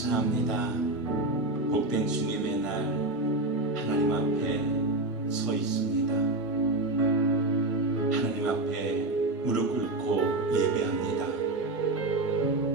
감사합니다. 복된 주님의 날 하나님 앞에 서 있습니다. 하나님 앞에 무릎 꿇고 예배합니다.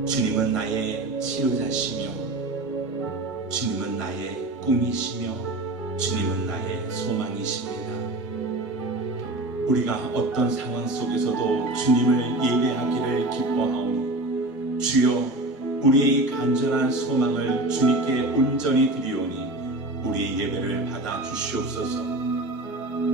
주님은 나의 치유자시며 주님은 나의 꿈이시며 주님은 나의 소망이십니다. 우리가 어떤 상황 속에서도 주님을 예배하기를 기뻐하오니 주여 우리의 이 간절한 소망을 주님께 온전히 드리오니 우리의 예배를 받아 주시옵소서.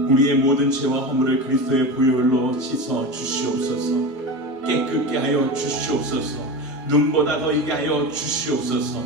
우리의 모든 죄와 허물을 그리스도의 보혈로 씻어 주시옵소서. 깨끗게 하여 주시옵소서. 눈보다 더 익게 하여 주시옵소서.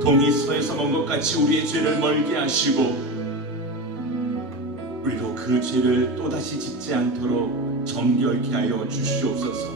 동이 서에서 먼 것 같이 우리의 죄를 멀게 하시고 우리도 그 죄를 또다시 짓지 않도록 정결케 하여 주시옵소서.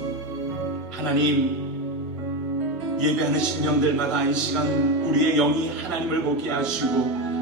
하나님, 예배하는 심령들마다 이 시간 우리의 영이 하나님을 보게 하시고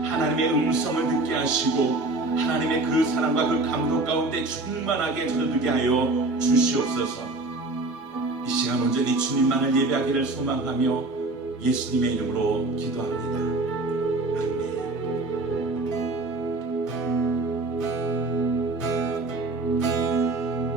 하나님의 음성을 듣게 하시고 하나님의 그 사랑과 그 감동 가운데 충만하게 젖어들게 하여 주시옵소서. 이 시간 온전히 주님만을 예배하기를 소망하며 예수님의 이름으로 기도합니다. 아멘.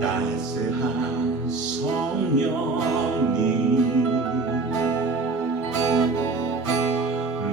따스한 성령님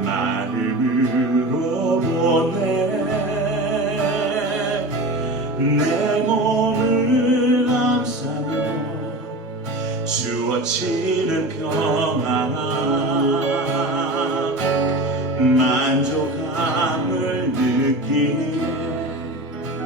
마음으로 보내 내 몸을 감싸며 주어지는 평안 만족함을 느끼네.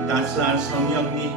따스한 성령님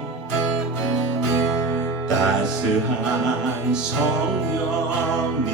따스한 성령님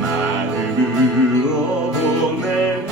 마음으로 보내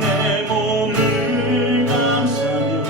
내 몸을 감싸며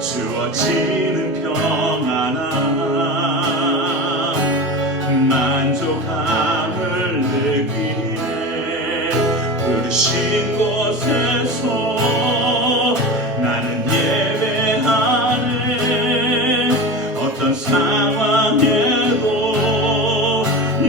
주어지는 평안함 만족함을 느끼네. 부르신 곳에서 나는 예배하네. 어떤 상황에도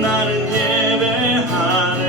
나는 예배하네.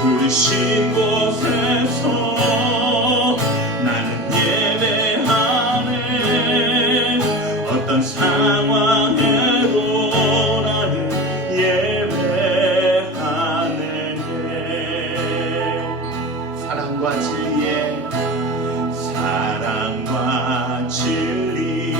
부르신 곳에서 나는 예배하네. 어떤 상황에도 나는 예배하네. 사랑과 진리에 사랑과 진리에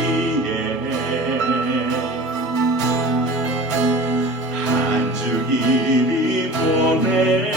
한 주 길이 보내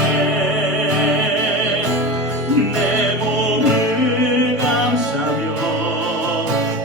내 몸을 감싸며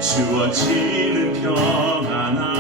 주어지는 평안함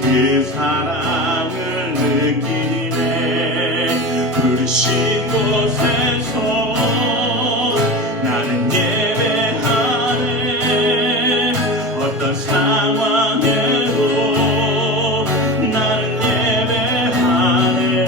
그 사랑을 느끼네. 부르신 곳에서 나는 예배하네. 어떤 상황에도 나는 예배하네.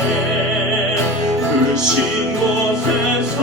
부르신 곳에서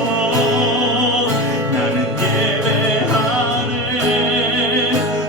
나는 예배하네.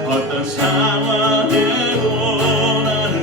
어떤 상황에도 나는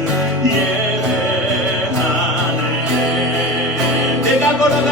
예배하네. 내가 걸어갈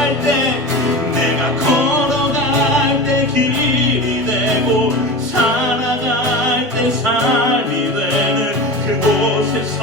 때 길이 되고 살아갈 때 삶이 되는 그곳에서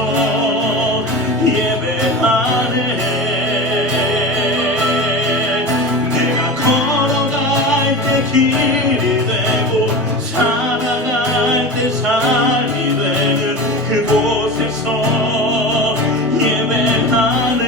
예배하네. 내가 걸어갈 때 길이 되고 살아갈 때 삶이 되는 그곳에서 예배하네.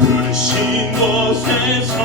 부르신 곳에서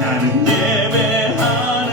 나는 예배하네.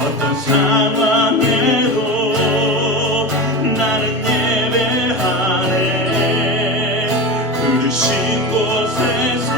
어떤 상황에도 나는 예배하네. 부르신 곳에서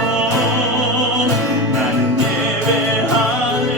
나는 예배하네.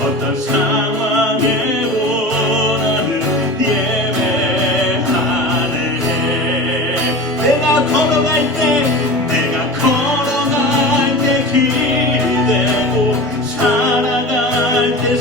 어떤 상황에도 나는 예배하네. 내가 걸어갈 때 길이 되고 살아갈 때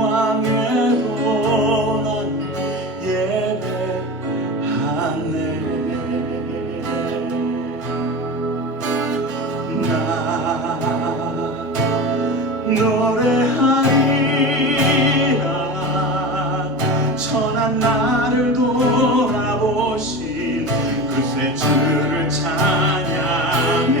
나를 돌아보신 그새 주를 찬양해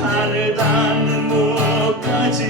하늘 닿는 곳까지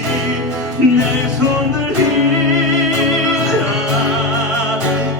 내 손을 들이라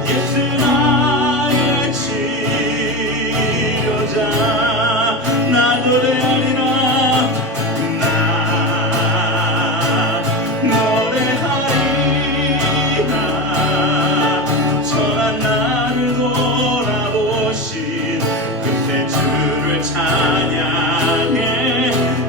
예수 나의 치료자 나 노래하리라 나 노래하리라 전한 나를 돌아보신 그새 주를 찬양해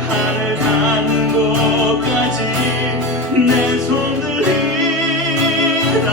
하늘 닿는 곳까지 내 손을 들이라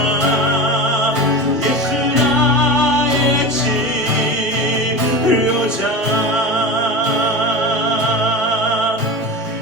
예수 나의 치료자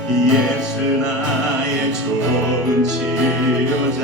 예수 나의 좋은 치료자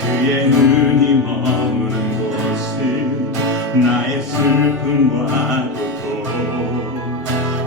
그의 눈이 머무는 곳은 나의 슬픔과 고통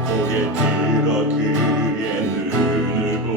고개 들어 그의 눈을 볼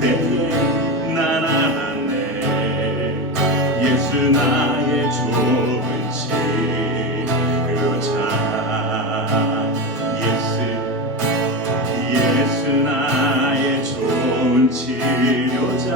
때에 난 알았네 예수 나의 좋은 치료자 예수 나의 좋은 치료자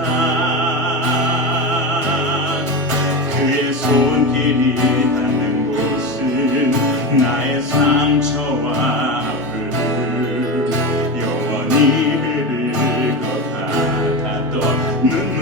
그의 손길이 닿는 곳은 나의 상처와 아픔 영원히 흐를 것 같았던 눈물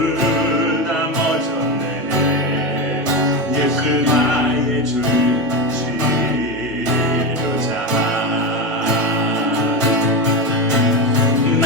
다 멎었네 예수 나의 주인 치료자 나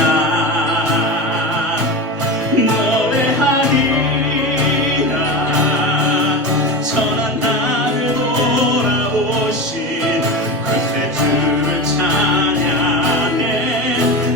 노래하리라 전한 나를 돌아보신 그새 주를 찬양해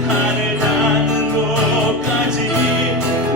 하늘 닿는 곳까지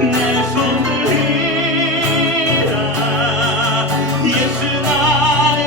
내 손을 들이라 예수 나의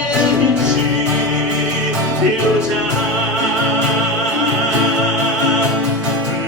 치료자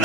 나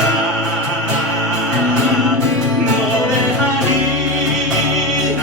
노래하리라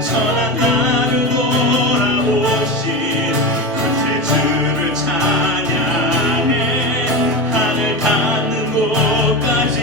전한 나를 돌아보신 그새 주를 찬양해 하늘 닿는 곳까지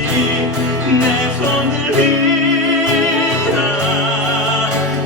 내 손을 들이라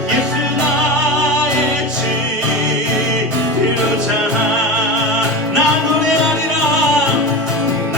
예수 나의 치료자 나 노래하리라 나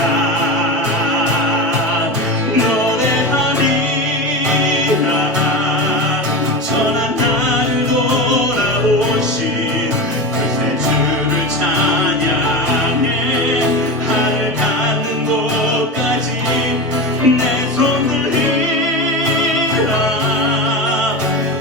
노래하리라 전한 나를 돌아보신 그새 주를 찬양해 하늘 닿는 곳까지 내 손을 들이라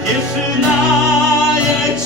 예수 나의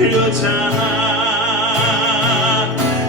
치료자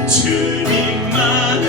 주님만이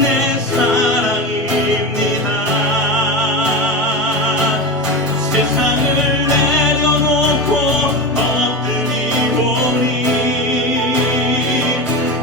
내 사랑입니다 세상을 내려놓고 엎드리오니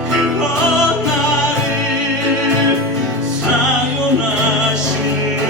그런 나를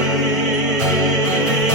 사용하시니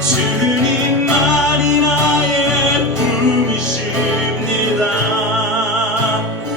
주님만이 나의 꿈이십니다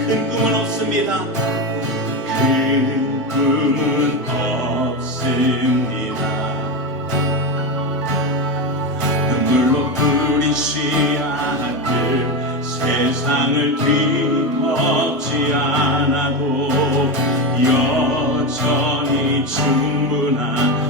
큰 꿈은 없습니다 큰 꿈은 없습니다 눈물로 뿌린 씨앗들 세상을 뒤덮지 않아도 여전히 충분합니다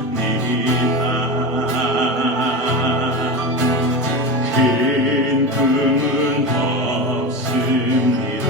큰 꿈은 없습니다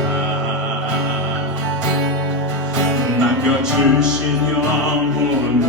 남겨주신 영혼을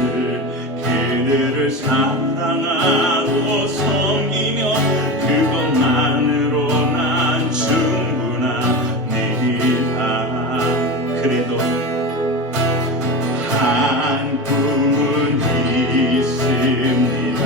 그들을 사랑하고 섬기며 그것만으로 난 충분합니다 그래도 한 꿈은 있습니다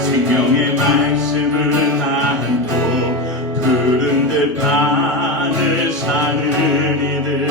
생명의 말씀을 안고 푸른 들판을 사는 이들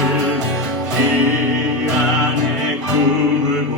그 안에 꿈을 보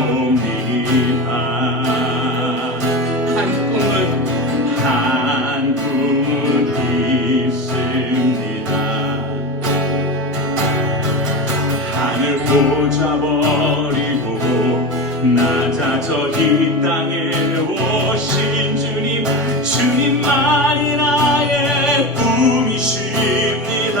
찾아 저 이 땅에 오신 주님, 주님만이 나의 꿈이십니다.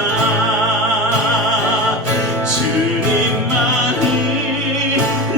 주님만이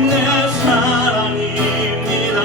내 사랑입니다.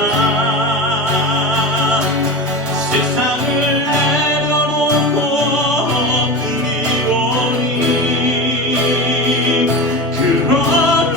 세상을 내려놓고 엎드리오니 그런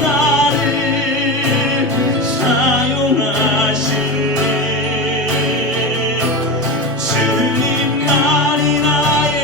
나를 사용하시네. 주님만이 나의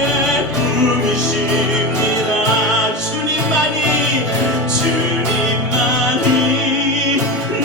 꿈이십니다. 주님만이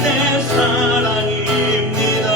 내 사랑입니다.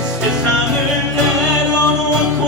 세상을 내려놓고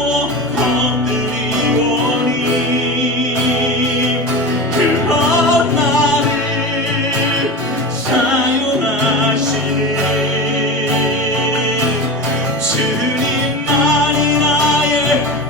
엎드리오니 그런 나를 사용하시네. 주님만이 나의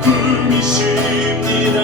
꿈이십니다.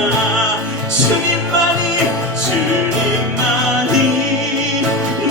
주님만이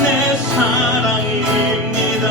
내 사랑입니다.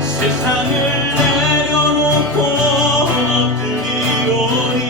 세상을 내려놓고 엎드리오니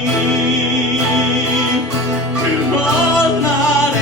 그런 나를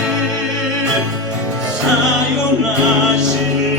사용하시네.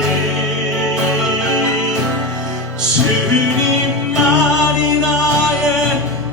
주님만이 나의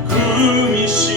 꿈이십니다.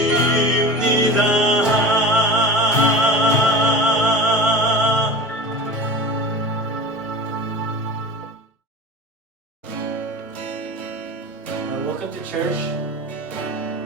Welcome to church.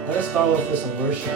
Let us start off with some worship.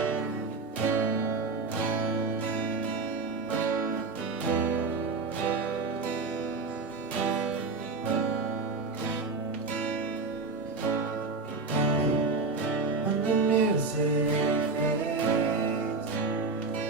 When the music fades,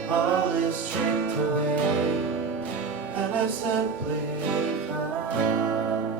all is stripped away, and I simply come,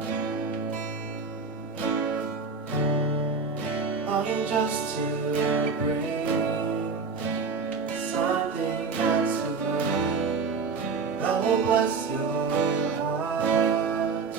longing just to bring something back to life that will bless your heart.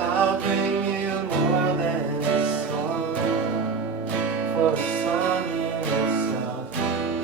I'll bring you more than a song, for a song in itself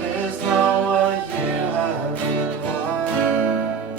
is not what you have required.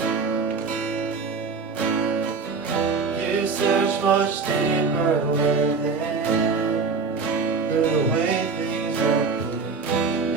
You search much deeper within, through the way things appear.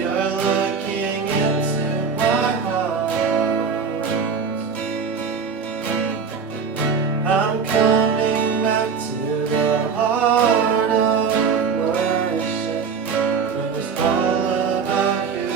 You're looking into my heart. I'm coming back to the heart of worship, when it's all about you.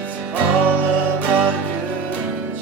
It's all about you,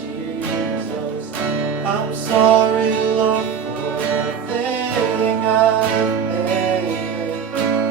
Jesus. I'm sorry, Lord, for the thing I've made,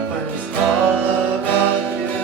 but it's all about you.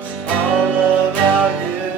It's all about you,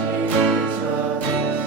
Jesus.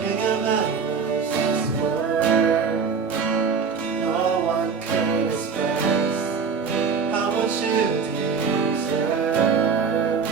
King of endless word, no one could express how much you deserve.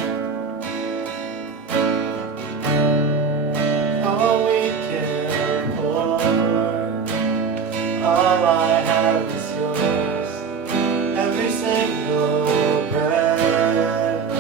All we can pour, all I have is yours, every single breath.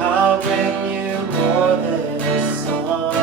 I'll bring you more than a song,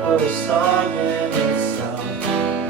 for a song in itself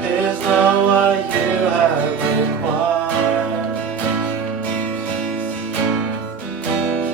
is not what you have required.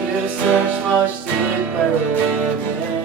You search much deeper within,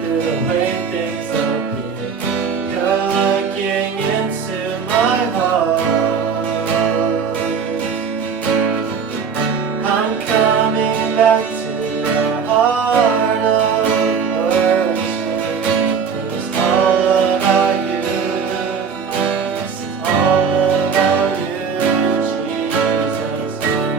through the way things appear. You're looking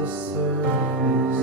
the surface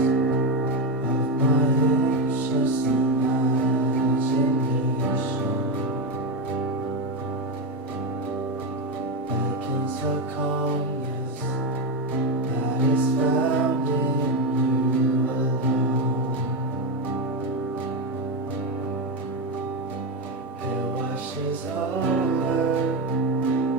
of my anxious imagination beckons the calmness that is found in you alone. It washes over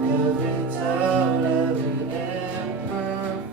every doubt, every imperfection.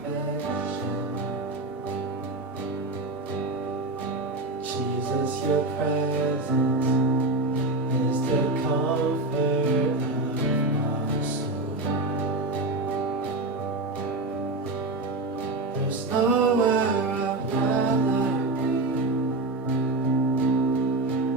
Jesus, your presence is the comfort of my soul. There's nowhere I'd rather be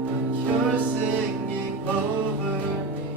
when you're singing over me.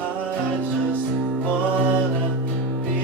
I just wanna be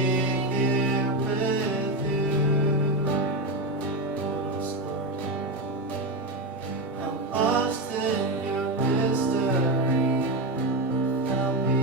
here with you. I'm lost in your mystery. Found me.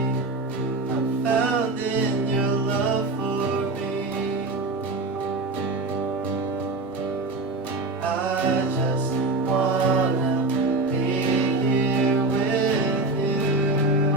I'm found in your love for me. I just wanna be here with you.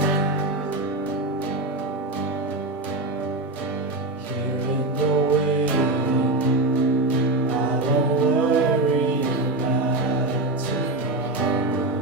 Here in the waiting, I don't worry about tomorrow.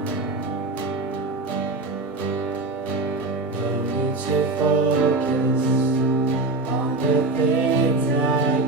No need to focus on the things I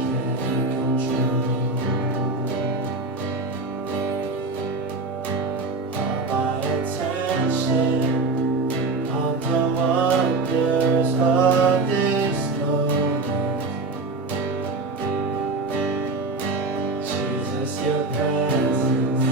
can't control. All my attention on the wonders of this moment. Jesus, your presence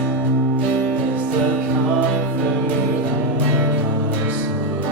is the comfort of my soul.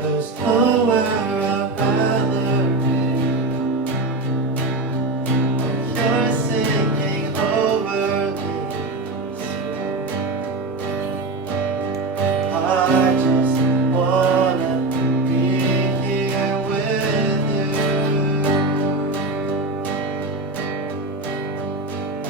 There's nowhere I'd rather be when you're singing over me. I just wanna be here with you.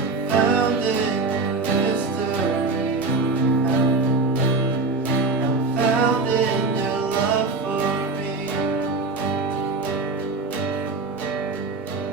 I'm found in mystery. I'm found in your love for me.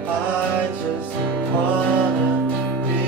I just wanna be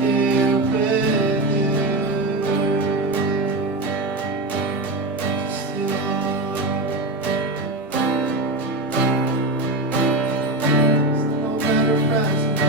here with you. Just you. There's no better presence.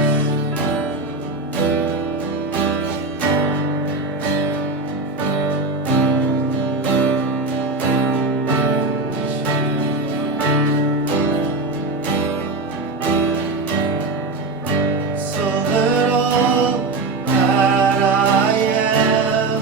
So let all that I am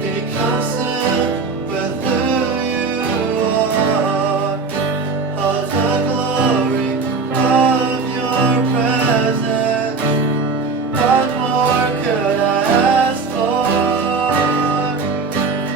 be constant with who you are. All the glory of your presence. What more could I ask for?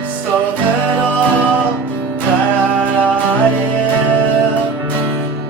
So let all that I am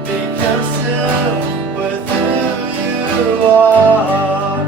be consumed with who you are.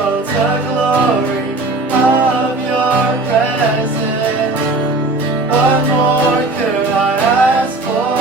Oh, the glory of your presence. What more could I ask for?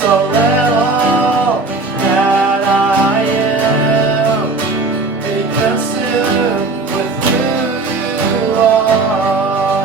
So let all that I am be consumed with who you are.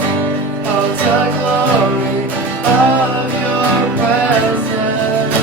Oh, the glory of your presence.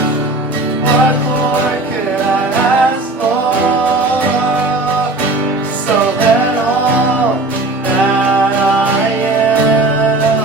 What more could I ask for? So let all that I am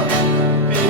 be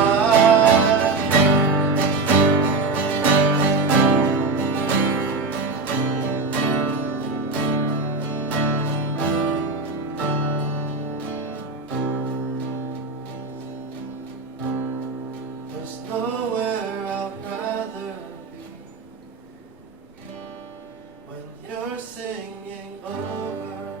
singing over.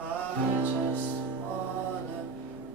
I just wanna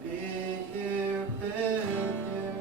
be here with you.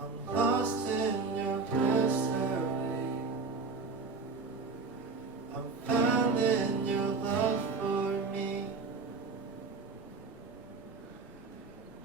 I'm lost in your history. I'm found in your love for me.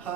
I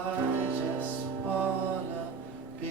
just wanna be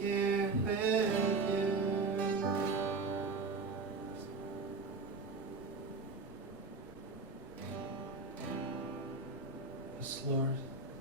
here with you. Yes, Lord,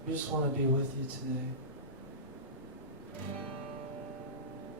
we just want to be with you today.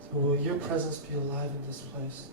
So will your presence be alive in this place?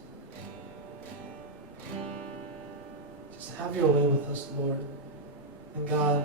Just have your way with us, Lord. And God,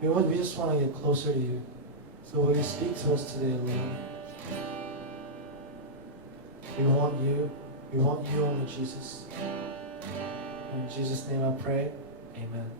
we just want to get closer to you. So will you speak to us today, Lord? We want you. We want you only, Jesus. In Jesus' name I pray. Amen.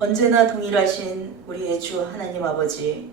언제나 동일하신 우리의 주 하나님 아버지,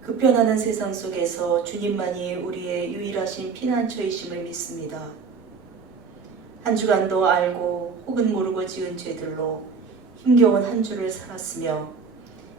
급변하는 세상 속에서 주님만이 우리의 유일하신 피난처이심을 믿습니다. 한 주간도 알고 혹은 모르고 지은 죄들로 힘겨운 한 주를 살았으며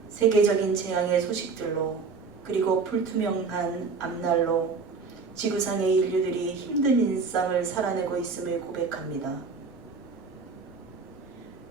세계적인 재앙의 소식들로 그리고 불투명한 앞날로 지구상의 인류들이 힘든 일상을 살아내고 있음을 고백합니다.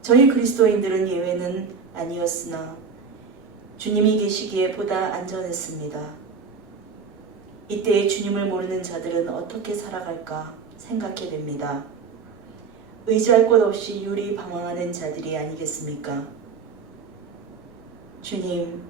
저희 그리스도인들은 예외는 아니었으나 주님이 계시기에 보다 안전했습니다. 이때에 주님을 모르는 자들은 어떻게 살아갈까 생각해 봅니다. 의지할 곳 없이 유리 방황하는 자들이 아니겠습니까? 주님,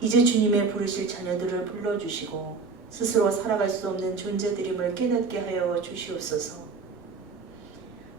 이제 주님의 부르실 자녀들을 불러주시고 스스로 살아갈 수 없는 존재들임을 깨닫게 하여 주시옵소서.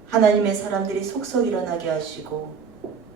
하나님의 사람들이 속속 일어나게 하시고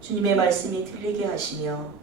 주님의 말씀이 들리게 하시며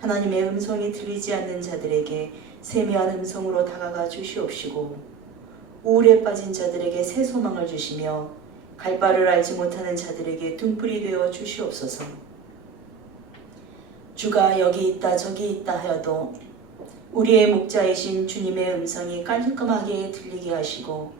하나님의 음성이 들리지 않는 자들에게 세미한 음성으로 다가가 주시옵시고 우울에 빠진 자들에게 새 소망을 주시며 갈 바를 알지 못하는 자들에게 등불이 되어 주시옵소서. 주가 여기 있다 저기 있다 하여도 우리의 목자이신 주님의 음성이 깔끔하게 들리게 하시고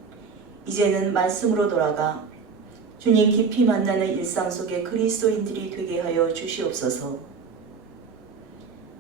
이제는 말씀으로 돌아가 주님 깊이 만나는 일상 속의 그리스도인들이 되게 하여 주시옵소서.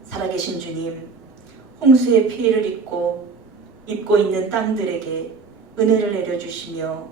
살아계신 주님, 홍수의 피해를 입고 있는 땅들에게 은혜를 내려주시며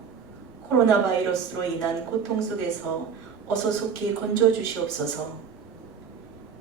코로나 바이러스로 인한 고통 속에서 어서 속히 건져 주시옵소서.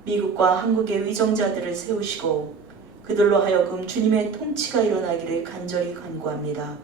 미국과 한국의 위정자들을 세우시고 그들로 하여금 주님의 통치가 일어나기를 간절히 간구합니다.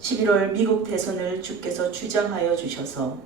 11월 미국 대선을 주께서 주장하여 주셔서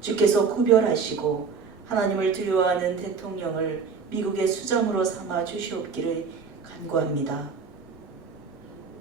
주께서 구별하시고 하나님을 두려워하는 대통령을 미국의 수장으로 삼아 주시옵기를 간구합니다.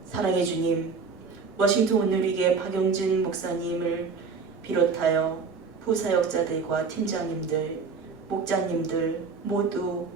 사랑의 주님, 워싱턴 온누리교회 박용진 목사님을 비롯하여 부사역자들과 팀장님들, 목자님들 모두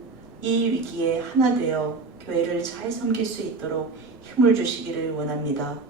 이 위기에 하나 되어 교회를 잘 섬길 수 있도록 힘을 주시기를 원합니다.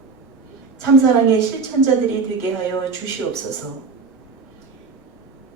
참사랑의 실천자들이 되게 하여 주시옵소서.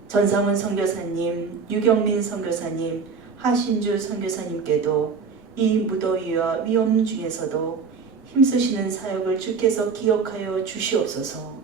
전상훈 선교사님, 유경민 선교사님, 하신주 선교사님께도 이 무더위와 위험 중에서도 힘쓰시는 사역을 주께서 기억하여 주시옵소서.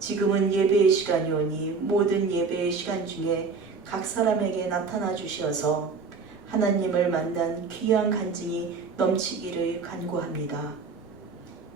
지금은 예배의 시간이 오니 모든 예배의 시간 중에 각 사람에게 나타나 주시어서 하나님을 만난 귀한 간증이 넘치기를 간구합니다.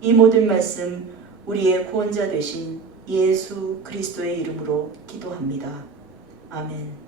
이 모든 말씀 우리의 구원자 되신 예수 그리스도의 이름으로 기도합니다. 아멘.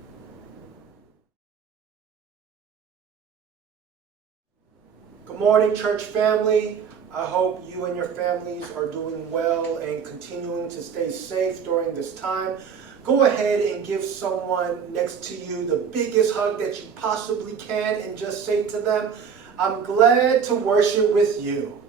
Good morning, church family. I hope you and your families are doing well and continuing to stay safe during this time. Go ahead and give someone next to you the biggest hug that you possibly can and just say to them, I'm glad to worship with you.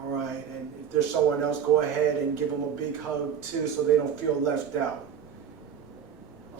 All right, and if there's someone else, go ahead and give them a big hug too so they don't feel left out.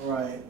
All right.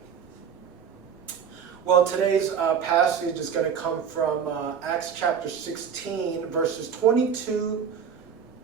Well, today's passage is going to come from Acts chapter 16, verses 22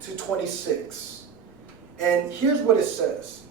to 26. And here's what it says.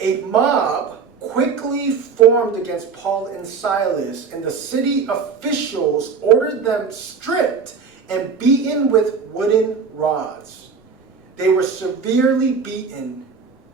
A mob quickly formed against Paul and Silas, and the city officials ordered them stripped and beaten with wooden rods. They were severely beaten.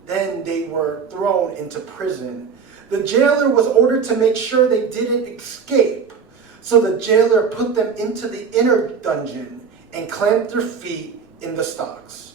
Then they were thrown into prison. The jailer was ordered to make sure they didn't escape. So the jailer put them into the inner dungeon and clamped their feet in the stocks.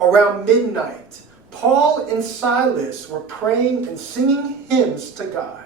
Around midnight, Paul and Silas were praying and singing hymns to God,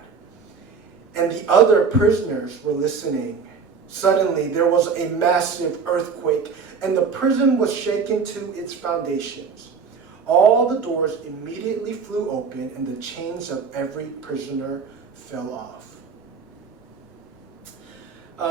and the other prisoners were listening. Suddenly, there was a massive earthquake, and the prison was shaken to its foundations. All the doors immediately flew open, and the chains of every prisoner fell off.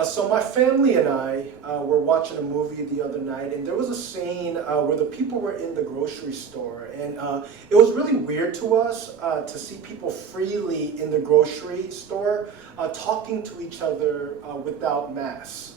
So my family and I were watching a movie the other night, and there was a scene where the people were in the grocery store, and it was really weird to us to see people freely in the grocery store talking to each other without masks.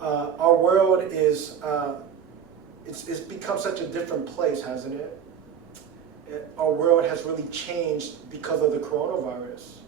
Our world is it's become such a different place, hasn't it? Our world has really changed because of the coronavirus.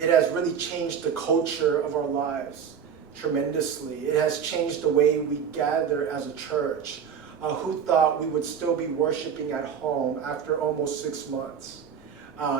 It has really changed the culture of our lives tremendously. It has changed the way we gather as a church. Who thought we would still be worshiping at home after almost 6 months?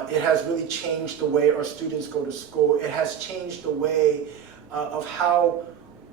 It has really changed the way our students go to school. It has changed the way of how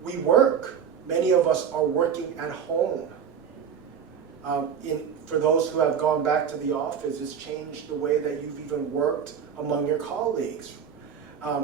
we work. Many of us are working at home. For those who have gone back to the office, it's changed the way that you've even worked among your colleagues.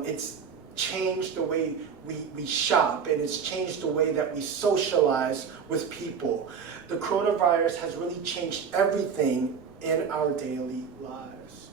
It's changed the way we shop, and it's changed the way that we socialize with people. The coronavirus has really changed everything in our daily lives.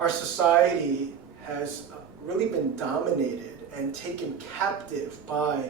Our society has really been dominated and taken captive by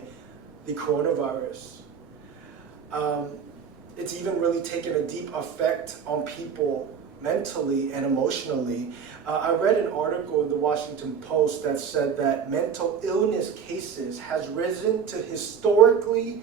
the coronavirus. It's even really taken a deep effect on people mentally and emotionally. I read an article in the Washington Post that said that mental illness cases has risen to historical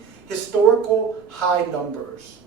high numbers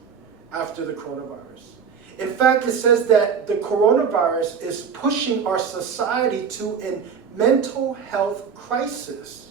after the coronavirus. In fact, it says that the coronavirus is pushing our society to a mental health crisis.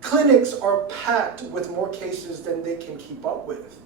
Clinics are packed with more cases than they can keep up with.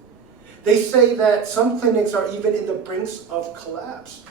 They say that some clinics are even in the brinks of collapse.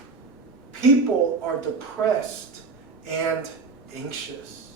People are depressed and anxious.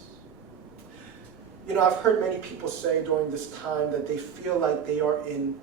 You know, I've heard many people say during this time that they feel like they are in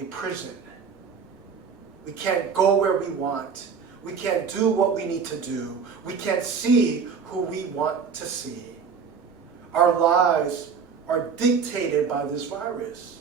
a prison. We can't go where we want. We can't do what we need to do. We can't see who we want to see. Our lives are dictated by this virus.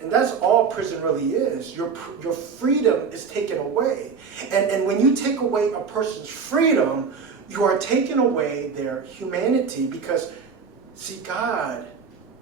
And that's all prison really is. Your freedom is taken away. And when you take away a person's freedom, you are taking away their humanity, because, see, God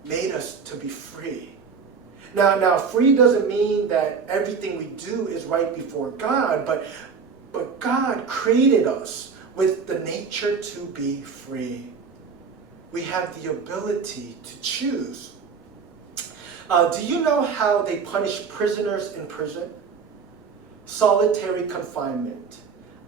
made us to be free. Now, free doesn't mean that everything we do is right before God, but God created us with the nature to be free. We have the ability to choose. Do you know how they punish prisoners in prison? Solitary confinement,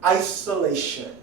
isolation.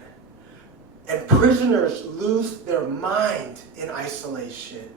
And prisoners lose their mind in isolation.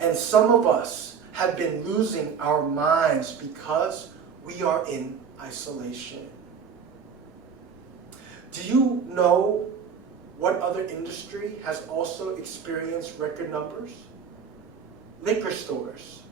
And some of us have been losing our minds because we are in isolation. Do you know what other industry has also experienced record numbers? Liquor stores.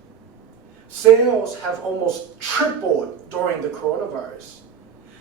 Sales have almost tripled during the coronavirus.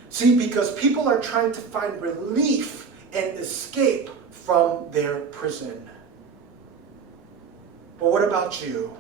See, because people are trying to find relief and escape from their prison. But what about you?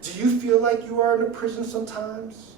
Do you feel like you are in a prison sometimes?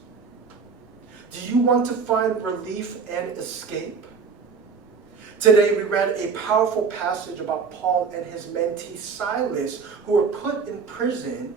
Do you want to find relief and escape? Today we read a powerful passage about Paul and his mentee Silas, who were put in prison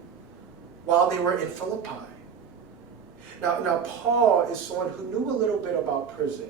while they were in Philippi. Now Paul is someone who knew a little bit about prison.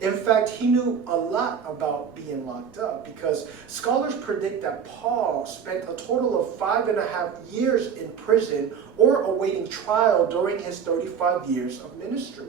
In fact, he knew a lot about being locked up because scholars predict that Paul spent a total of 5.5 years in prison or awaiting trial during his 35 years of ministry.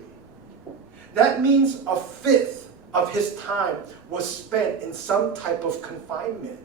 That means a fifth of his time was spent in some type of confinement.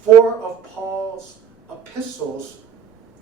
4 of Paul's epistles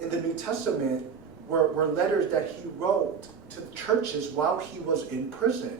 in the New Testament were letters that he wrote to churches while he was in prison.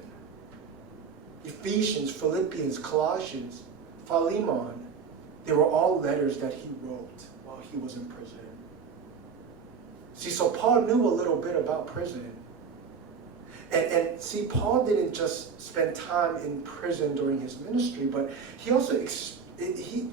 Ephesians, Philippians, Colossians, Philemon, they were all letters that he wrote while he was in prison. See, so Paul knew a little bit about prison. And see, Paul didn't just spend time in prison during his ministry, but he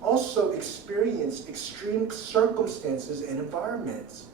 also experienced extreme circumstances and environments.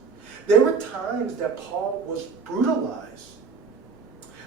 There were times that Paul was brutalized.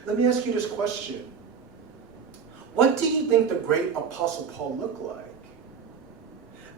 Let me ask you this question. What do you think the great Apostle Paul looked like?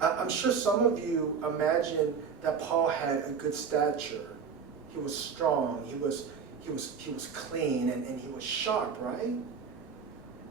I'm sure some of you imagine that Paul had a good stature. He was strong, he was clean, and he was sharp, right?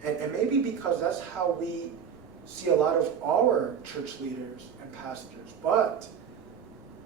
And maybe because that's how we see a lot of our church leaders and pastors. But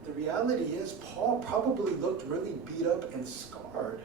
the reality is Paul probably looked really beat up and scarred.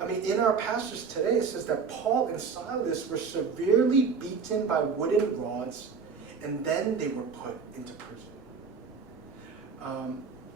I mean, in our passage today, it says that Paul and Silas were severely beaten by wooden rods, and then they were put into prison.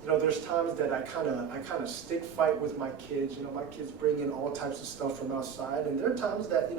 There's times that I kind of stick fight with my kids. My kids bring in all types of stuff from outside, and there are times that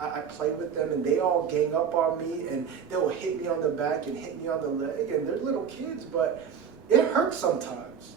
I play with them, and they all gang up on me, and they'll hit me on the back and hit me on the leg, and they're little kids, but it hurts sometimes.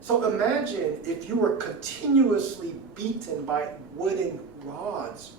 So imagine if you were continuously beaten by wooden rods,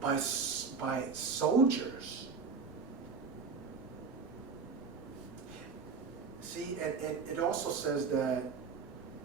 by soldiers. See, and it also says that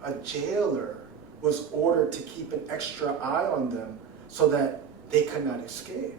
a jailer was ordered to keep an extra eye on them so that they could not escape.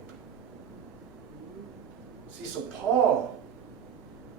See, so Paul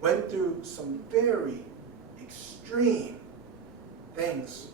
went through some very extreme things.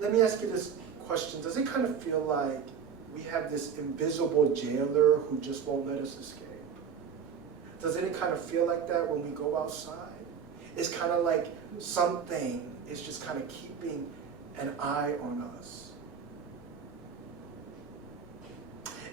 Let me ask you this question. Does it kind of feel like we have this invisible jailer who just won't let us escape? Doesn't it kind of feel like that when we go outside? It's kind of like something is just kind of keeping an eye on us.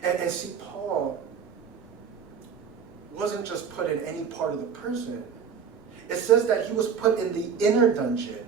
And see, Paul wasn't just put in any part of the prison. It says that he was put in the inner dungeon,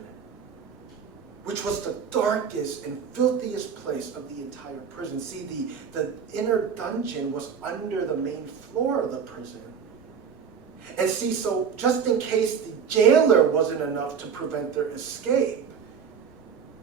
which was the darkest and filthiest place of the entire prison. See, the inner dungeon was under the main floor of the prison. And see, so just in case the jailer wasn't enough to prevent their escape,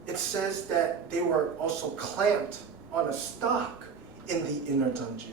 it says that they were also clamped on a stock in the inner dungeon.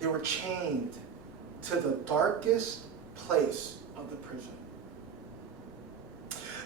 They were chained to the darkest place of the prison.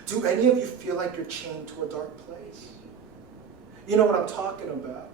Do any of you feel like you're chained to a dark place? You know what I'm talking about.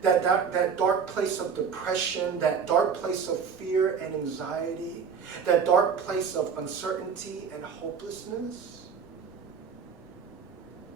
That dark place of depression, that dark place of fear and anxiety, that dark place of uncertainty and hopelessness.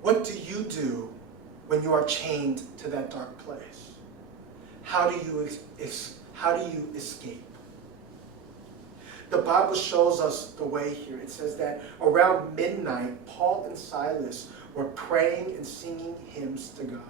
What do you do when you are chained to that dark place? How do you escape? The Bible shows us the way here. It says that around midnight, Paul and Silas were praying and singing hymns to God.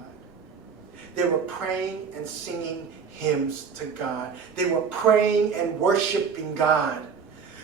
They were praying and singing hymns to God. They were praying and worshiping God.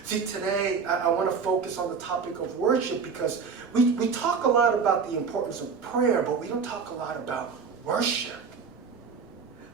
See, today I want to focus on the topic of worship because we talk a lot about the importance of prayer, but we don't talk a lot about worship.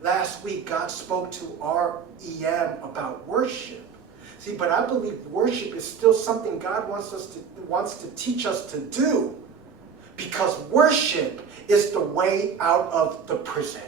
Last week, God spoke to our EM about worship. See, but I believe worship is still something God wants to teach us to do, because worship is the way out of the prison.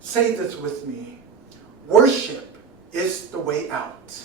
Say this with me. Worship is the way out.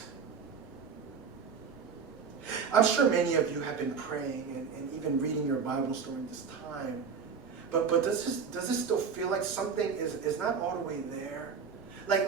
I'm sure many of you have been praying and even reading your Bibles during this time. But does it still feel like something is not all the way there? Like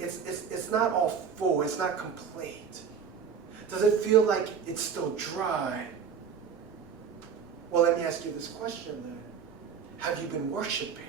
it's not all full, it's not complete. Does it feel like it's still dry? Well, let me ask you this question then. Have you been worshiping?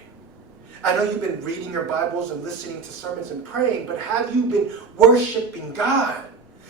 I know you've been reading your Bibles and listening to sermons and praying, but have you been worshiping God?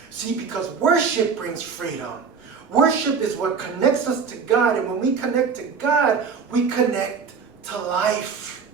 See, because worship brings freedom. Worship is what connects us to God, and when we connect to God, we connect to life.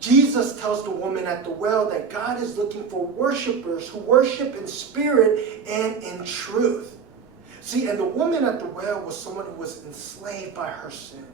Jesus tells the woman at the well that God is looking for worshipers who worship in spirit and in truth. See, and the woman at the well was someone who was enslaved by her sins.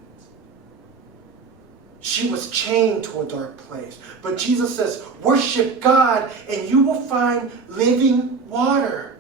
She was chained to a dark place. But Jesus says, worship God and you will find living water.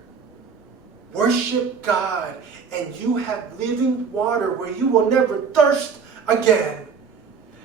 Worship God and you have living water where you will never thirst again.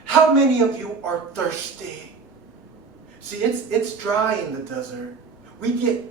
How many of you are thirsty? See, it's dry in the desert. We get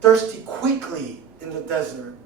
thirsty quickly in the desert.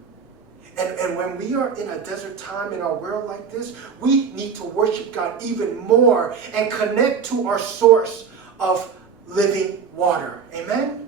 And when we are in a desert time in our world like this, we need to worship God even more and connect to our source of living water. Amen?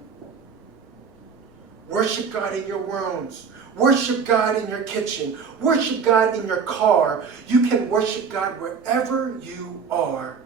Worship God in your rooms. Worship God in your kitchen. Worship God in your car. You can worship God wherever you are.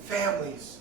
Families,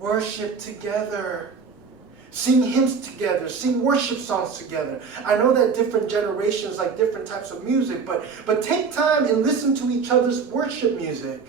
worship together. Sing hymns together. Sing worship songs together. I know that different generations like different types of music, but take time and listen to each other's worship music.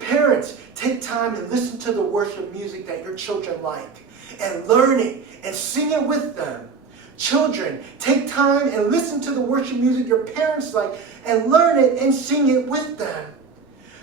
Parents, take time and listen to the worship music that your children like and learn it and sing it with them. Children, take time and listen to the worship music your parents like and learn it and sing it with them.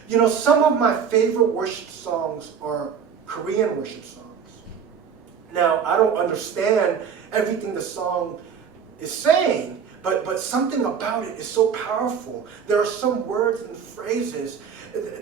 You know, some of my favorite worship songs are Korean worship songs. Now, I don't understand everything the song is saying, but something about it is so powerful. There are some words and phrases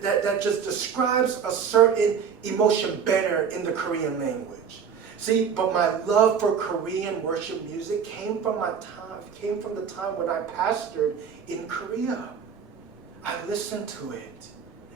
that just describes a certain emotion better in the Korean language. See, but my love for Korean worship music came from the time when I pastored in Korea. I listened to it,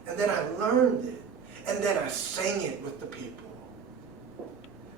and then I learned it, and then I sang it with the people.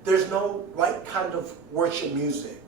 There's no right kind of worship music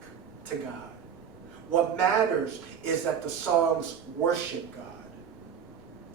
to God. What matters is that the songs worship God.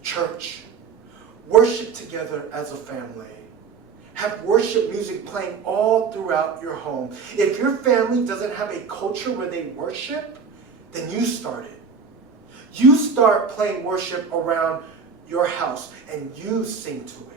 Church, worship together as a family. Have worship music playing all throughout your home. If your family doesn't have a culture where they worship, then you start it. You start playing worship around your house and you sing to it.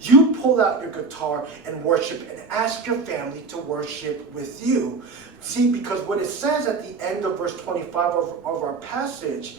You pull out your guitar and worship and ask your family to worship with you. See, because what it says at the end of verse 25 of our passage,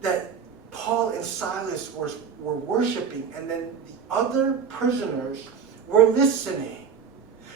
that Paul and Silas were worshiping, and then the other prisoners were listening.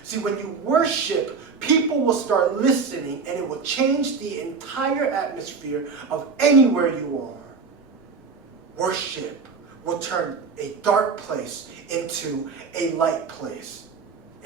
See, when you worship, people will start listening, and it will change the entire atmosphere of anywhere you are. Worship will turn a dark place into a light place.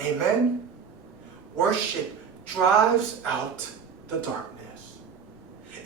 Amen? Worship drives out the darkness.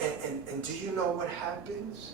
And do you know what happens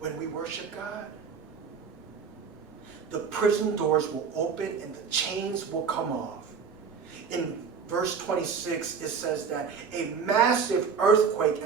when we worship God? The prison doors will open and the chains will come off. In verse 26, it says that a massive earthquake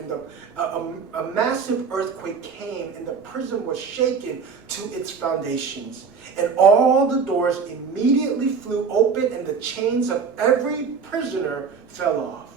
a massive earthquake came, and the prison was shaken to its foundations. And all the doors immediately flew open, and the chains of every prisoner fell off.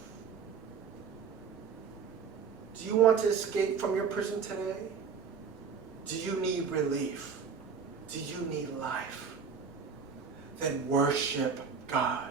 Do you want to escape from your prison today? Do you need relief? Do you need life? Then worship God.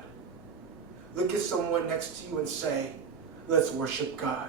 Look at someone next to you and say, let's worship God.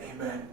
Amen.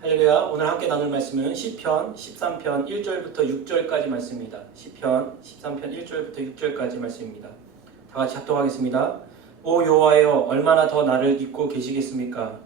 할렐루야. 오늘 함께 나눌 말씀은 시편 13편 1절부터 6절까지 말씀입니다. 시편 13편 1절부터 6절까지 말씀입니다. 다 같이 합독하겠습니다. 오 여호와여, 얼마나 더 나를 잊고 계시겠습니까?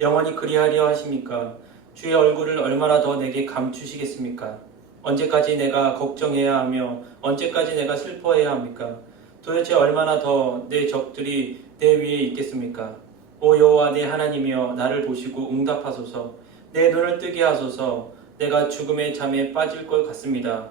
영원히 그리하려 하십니까? 주의 얼굴을 얼마나 더 내게 감추시겠습니까? 언제까지 내가 걱정해야 하며 언제까지 내가 슬퍼해야 합니까? 도대체 얼마나 더 내 적들이 내 위에 있겠습니까? 오 여호와 내 하나님이여, 나를 보시고 응답하소서. 내 눈을 뜨게 하소서. 내가 죽음의 잠에 빠질 것 같습니다.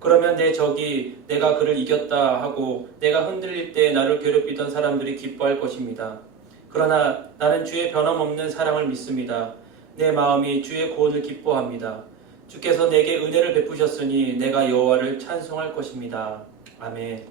그러면 내 적이 내가 그를 이겼다 하고 내가 흔들릴 때 나를 괴롭히던 사람들이 기뻐할 것입니다. 그러나 나는 주의 변함없는 사랑을 믿습니다. 내 마음이 주의 구원을 기뻐합니다. 주께서 내게 은혜를 베푸셨으니 내가 여호와를 찬송할 것입니다. 아멘.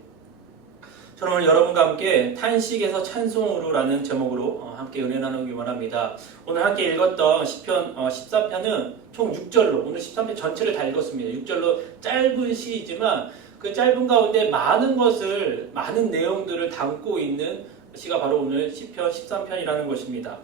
저는 오늘 여러분과 함께 탄식에서 찬송으로라는 제목으로 함께 은혜 나누기 원합니다. 오늘 함께 읽었던 시편 14편은 총 6절로, 오늘 13편 전체를 다 읽었습니다. 6절로 짧은 시이지만 그 짧은 가운데 많은 내용들을 담고 있는 시가 바로 오늘 시편 13편이라는 것입니다.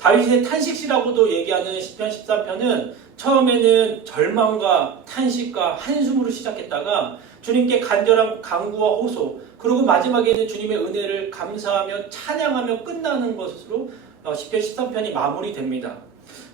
다윗의 탄식시라고도 얘기하는 시편 13편은 처음에는 절망과 탄식과 한숨으로 시작했다가 주님께 간절한 간구와 호소, 그리고 마지막에는 주님의 은혜를 감사하며 찬양하며 끝나는 것으로 시편 13편이 마무리됩니다.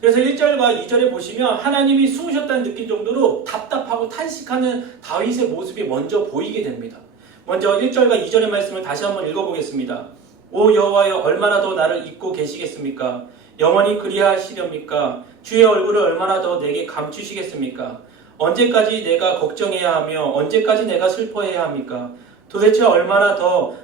그래서 1절과 2절에 보시면 하나님이 숨으셨다는 느낌 정도로 답답하고 탄식하는 다윗의 모습이 먼저 보이게 됩니다. 먼저 1절과 2절의 말씀을 다시 한번 읽어보겠습니다. 오 여호와여, 얼마나 더 나를 잊고 계시겠습니까? 영원히 그리하시렵니까? 주의 얼굴을 얼마나 더 내게 감추시겠습니까? 언제까지 내가 걱정해야 하며 언제까지 내가 슬퍼해야 합니까? 도대체 얼마나 더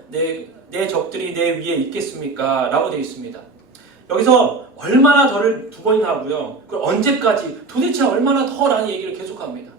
내 적들이 내 위에 있겠습니까? 라고 되어 있습니다. 여기서 얼마나 더를 두 번이나 하고요. 그리고 언제까지, 도대체 얼마나 더라는 얘기를 계속합니다.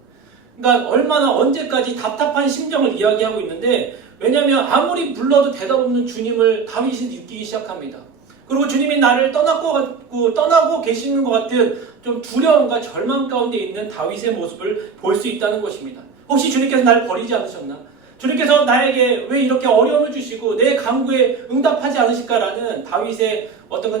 그러니까 얼마나 언제까지 답답한 심정을 이야기하고 있는데, 왜냐하면 아무리 불러도 대답 없는 주님을 다윗이 느끼기 시작합니다. 그리고 주님이 나를 떠나고 계시는 것 같은 좀 두려움과 절망 가운데 있는 다윗의 모습을 볼 수 있다는 것입니다. 혹시 주님께서 나를 버리지 않으셨나? 주님께서 나에게 왜 이렇게 어려움을 주시고 내 간구에 응답하지 않으실까라는 다윗의 어떤 그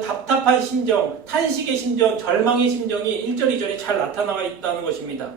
답답한 심정, 탄식의 심정, 절망의 심정이 1절, 2절에 잘 나타나와 있다는 것입니다.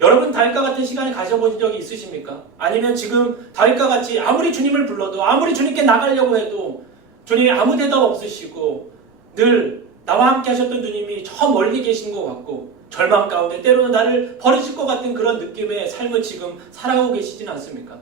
여러분 다윗과 같은 시간을 가져본 적이 있으십니까? 아니면 지금 다윗과 같이 아무리 주님을 불러도, 아무리 주님께 나가려고 해도 주님이 아무 대답 없으시고 늘 나와 함께 하셨던 주님이 저 멀리 계신 것 같고 절망 가운데 때로는 나를 버리실 것 같은 그런 느낌의 삶을 지금 살아가고 계시지는 않습니까?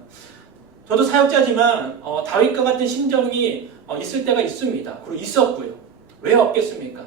저도 사역자지만 다윗과 같은 심정이 있을 때가 있습니다. 그리고 있었고요. 왜 없겠습니까?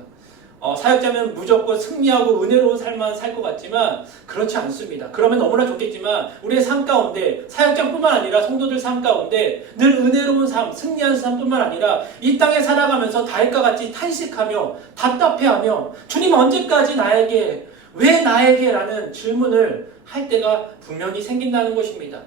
사역자면 무조건 승리하고 은혜로운 삶만 살 것 같지만 그렇지 않습니다. 그러면 너무나 좋겠지만 우리의 삶 가운데, 사역자뿐만 아니라 성도들 삶 가운데 늘 은혜로운 삶, 승리하는 삶뿐만 아니라 이 땅에 살아가면서 다윗과 같이 탄식하며 답답해하며 주님 언제까지 나에게, 왜 나에게? 라는 질문을 할 때가 분명히 생긴다는 것입니다.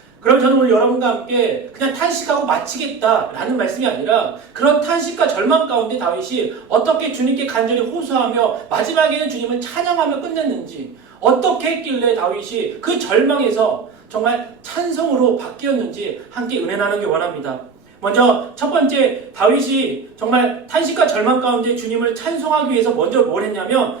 그럼 저는 오늘 여러분과 함께 그냥 탄식하고 마치겠다라는 말씀이 아니라 그런 탄식과 절망 가운데 다윗이 어떻게 주님께 간절히 호소하며 마지막에는 주님을 찬양하며 끝냈는지, 어떻게 했길래 다윗이 그 절망에서 정말 찬송으로 바뀌었는지 함께 은혜 나누기 원합니다. 먼저 첫 번째, 다윗이 정말 탄식과 절망 가운데 주님을 찬송하기 위해서 먼저 뭘 했냐면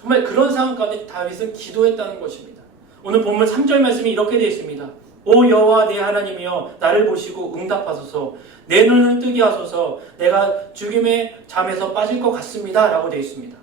정말 그런 상황 가운데 다윗은 기도했다는 것입니다. 오늘 본문 3절 말씀이 이렇게 되어 있습니다. 오 여호와 내 하나님이여, 나를 보시고 응답하소서. 내 눈을 뜨게 하소서. 내가 죽음의 잠에서 빠질 것 같습니다. 라고 되어 있습니다.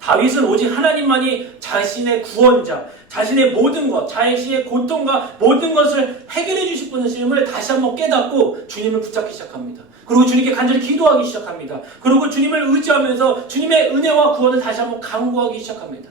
다윗은 오직 하나님만이 자신의 구원자, 자신의 모든 것, 자신의 고통과 모든 것을 해결해 주실 분이심을 다시 한번 깨닫고 주님을 붙잡기 시작합니다. 그리고 주님께 간절히 기도하기 시작합니다. 그리고 주님을 의지하면서 주님의 은혜와 구원을 다시 한번 간구하기 시작합니다.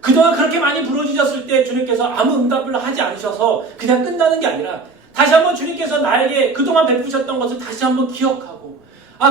그동안 그렇게 많이 부르짖었을 때 주님께서 아무 응답을 하지 않으셔서 그냥 끝나는 게 아니라 다시 한번 주님께서 나에게 그동안 베푸셨던 것을 다시 한번 기억하고,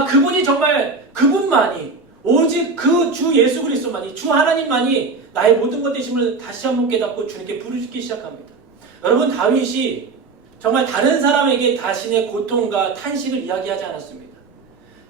그분이 정말, 그분만이, 오직 그 주 예수 그리스도만이, 주 하나님만이 나의 모든 것 되심을 다시 한번 깨닫고 주님께 부르짖기 시작합니다. 여러분, 다윗이 정말 다른 사람에게 자신의 고통과 탄식을 이야기하지 않았습니다.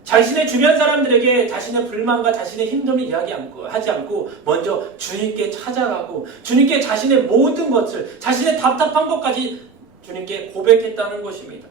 자신의 주변 사람들에게 자신의 불만과 자신의 힘듦을 이야기하지 않고 먼저 주님께 찾아가고 주님께 자신의 모든 것을, 자신의 답답한 것까지 주님께 고백했다는 것입니다.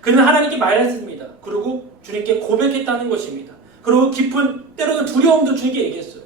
그는 하나님께 말했습니다. 그리고 주님께 고백했다는 것입니다. 그리고 깊은 때로는 두려움도 주님께 얘기했어요.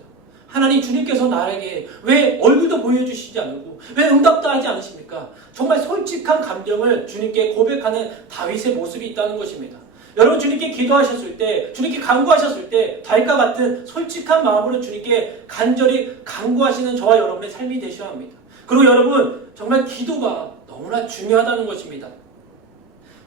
하나님, 주님께서 나에게 왜 얼굴도 보여주시지 않고 왜 응답도 하지 않으십니까? 정말 솔직한 감정을 주님께 고백하는 다윗의 모습이 있다는 것입니다. 여러분, 주님께 기도하셨을 때, 주님께 간구하셨을 때 다윗과 같은 솔직한 마음으로 주님께 간절히 간구하시는 저와 여러분의 삶이 되셔야 합니다. 그리고 여러분, 정말 기도가 너무나 중요하다는 것입니다.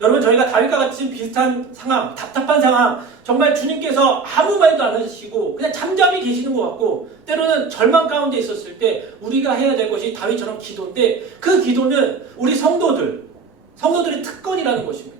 여러분 저희가 다윗과 같이 비슷한 상황, 답답한 상황, 정말 주님께서 아무 말도 안 하시고 그냥 잠잠히 계시는 것 같고 때로는 절망 가운데 있었을 때 우리가 해야 될 것이 다윗처럼 기도인데 그 기도는 우리 성도들의 특권이라는 것입니다.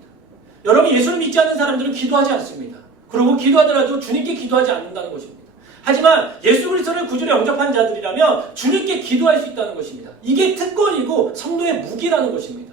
여러분 예수를 믿지 않는 사람들은 기도하지 않습니다. 그리고 기도하더라도 주님께 기도하지 않는다는 것입니다. 하지만 예수 그리스도를 구주로 영접한 자들이라면 주님께 기도할 수 있다는 것입니다. 이게 특권이고 성도의 무기라는 것입니다.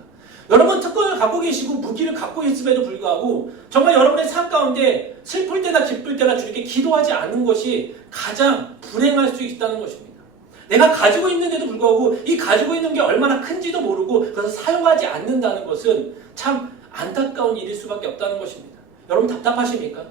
여러분 특권을 갖고 계시고 무기를 갖고 있음에도 불구하고 정말 여러분의 삶 가운데 슬플 때나 기쁠 때나 주님께 기도하지 않는 것이 가장 불행할 수 있다는 것입니다. 내가 가지고 있는데도 불구하고 이 가지고 있는 게 얼마나 큰지도 모르고 그래서 사용하지 않는다는 것은 참 안타까운 일일 수밖에 없다는 것입니다. 여러분 답답하십니까?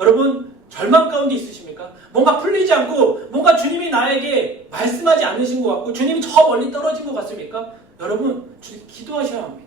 여러분 절망 가운데 있으십니까? 뭔가 풀리지 않고 뭔가 주님이 나에게 말씀하지 않으신 것 같고 주님이 저 멀리 떨어진 것 같습니까? 여러분 주님 기도하셔야 합니다.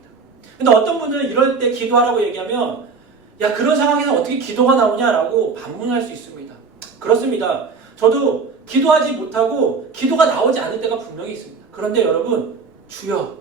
근데 어떤 분들은 이럴 때 기도하라고 얘기하면 야 그런 상황에서 어떻게 기도가 나오냐라고 반문할 수 있습니다. 그렇습니다. 저도 기도하지 못하고 기도가 나오지 않을 때가 분명히 있습니다. 그런데 여러분 주여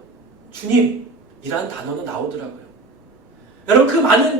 주님이라는 단어는 나오더라고요. 여러분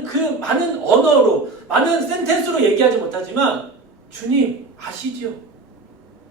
그 많은 언어로 많은 센텐스로 얘기하지 못하지만 주님 아시죠?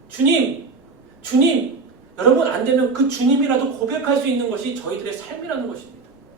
주님 여러분 안 되면 그 주님이라도 고백할 수 있는 것이 저희들의 삶이라는 것입니다.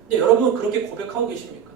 근데 여러분 그렇게 고백하고 계십니까?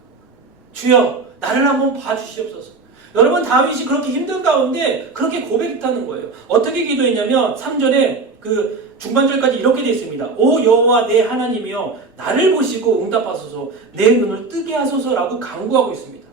주여 나를 한번 봐주시옵소서. 여러분 다윗이 그렇게 힘든 가운데 그렇게 고백했다는 거예요. 어떻게 기도했냐면 3절에 그 중반절까지 이렇게 되어 있습니다. 오 여호와 내 하나님이여 나를 보시고 응답하소서 내 눈을 뜨게 하소서라고 간구하고 있습니다.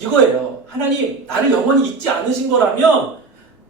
이거예요. 하나님 나를 영원히 잊지 않으신 거라면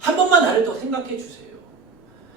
한 번만 나를 더 생각해 주세요.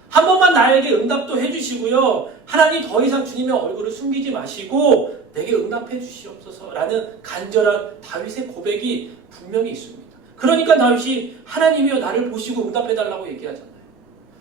한 번만 나에게 응답도 해주시고요. 하나님 더 이상 주님의 얼굴을 숨기지 마시고 내게 응답해 주시옵소서라는 간절한 다윗의 고백이 분명히 있습니다. 그러니까 다윗이 하나님이여 나를 보시고 응답해달라고 얘기하잖아요.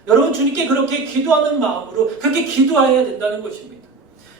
여러분 주님께 그렇게 기도하는 마음으로 그렇게 기도해야 된다는 것입니다.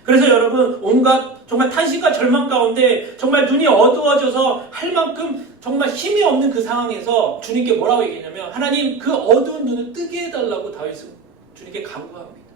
그래서 여러분 온갖 정말 탄식과 절망 가운데 정말 눈이 어두워져서 할 만큼 정말 힘이 없는 그 상황에서 주님께 뭐라고 얘기했냐면 하나님 그 어두운 눈을 뜨게 해달라고 다윗은 주님께 간구합니다.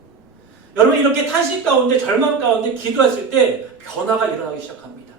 여러분 이렇게 탄식 가운데 절망 가운데 기도했을 때 변화가 일어나기 시작합니다.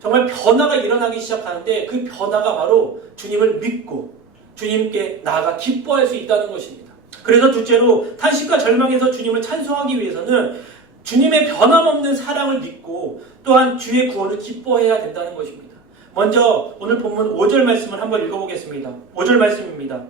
정말 변화가 일어나기 시작하는데 그 변화가 바로 주님을 믿고 주님께 나아가 기뻐할 수 있다는 것입니다. 그래서 둘째로 탄식과 절망에서 주님을 찬송하기 위해서는 주님의 변함없는 사랑을 믿고 또한 주의 구원을 기뻐해야 된다는 것입니다. 먼저 오늘 본문 5절 말씀을 한번 읽어보겠습니다. 5절 말씀입니다.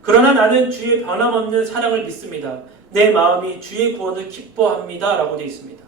그러나 나는 주의 변함없는 사랑을 믿습니다. 내 마음이 주의 구원을 기뻐합니다. 라고 되어 있습니다.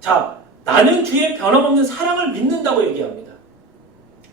자, 나는 주의 변함없는 사랑을 믿는다고 얘기합니다.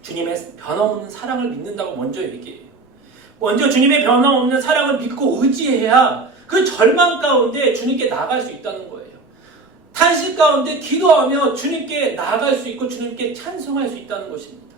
주님의 변함없는 사랑을 믿는다고 먼저 얘기해요. 먼저 주님의 변함없는 사랑을 믿고 의지해야 그 절망 가운데 주님께 나아갈 수 있다는 거예요. 탄식 가운데 기도하며 주님께 나아갈 수 있고 주님께 찬송할 수 있다는 것입니다.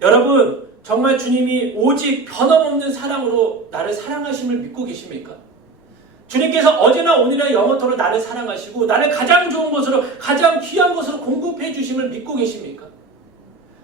여러분 정말 주님이 오직 변함없는 사랑으로 나를 사랑하심을 믿고 계십니까? 주님께서 어제나 오늘이나 영원토록 나를 사랑하시고 나를 가장 좋은 것으로 가장 귀한 것으로 공급해 주심을 믿고 계십니까?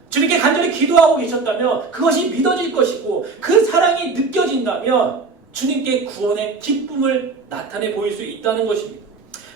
주님께 간절히 기도하고 계셨다면 그것이 믿어질 것이고 그 사랑이 느껴진다면 주님께 구원의 기쁨을 나타내 보일 수 있다는 것입니다.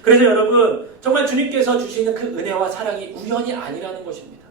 그래서 여러분 정말 주님께서 주시는 그 은혜와 사랑이 우연이 아니라는 것입니다.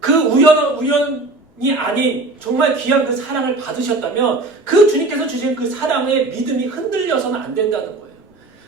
그 우연이 아닌 정말 귀한 그 사랑을 받으셨다면 그 주님께서 주신 그 사랑의 믿음이 흔들려서는 안 된다는 거예요.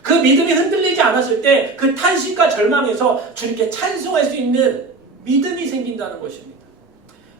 그 믿음이 흔들리지 않았을 때 그 탄식과 절망에서 주님께 찬송할 수 있는 믿음이 생긴다는 것입니다.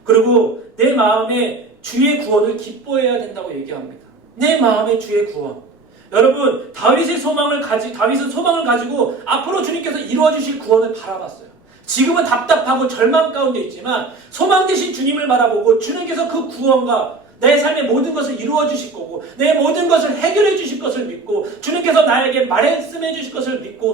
그리고 내 마음에 주의 구원을 기뻐해야 된다고 얘기합니다. 내 마음의 주의 구원. 여러분 다윗은 소망을 가지고 앞으로 주님께서 이루어 주실 구원을 바라봤어요. 지금은 답답하고 절망 가운데 있지만 소망 되신 주님을 바라보고 주님께서 그 구원과 내 삶의 모든 것을 이루어 주실 거고 내 모든 것을 해결해 주실 것을 믿고 주님께서 나에게 말씀해 주실 것을 믿고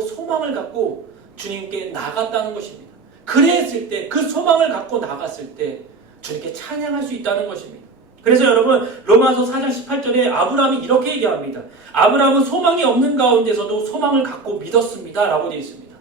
소망을 갖고 주님께 나갔다는 것입니다. 그랬을 때 그 소망을 갖고 나갔을 때 주님께 찬양할 수 있다는 것입니다. 그래서 여러분 로마서 4장 18절에 아브라함이 이렇게 얘기합니다. 아브라함은 소망이 없는 가운데서도 소망을 갖고 믿었습니다. 라고 되어 있습니다.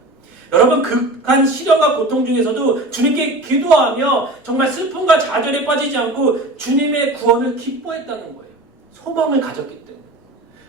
여러분 극한 시련과 고통 중에서도 주님께 기도하며 정말 슬픔과 좌절에 빠지지 않고 주님의 구원을 기뻐했다는 거예요. 소망을 가졌기 때문에.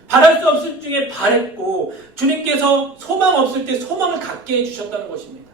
바랄 수 없을 중에 바랬고 주님께서 소망 없을 때 소망을 갖게 해주셨다는 것입니다.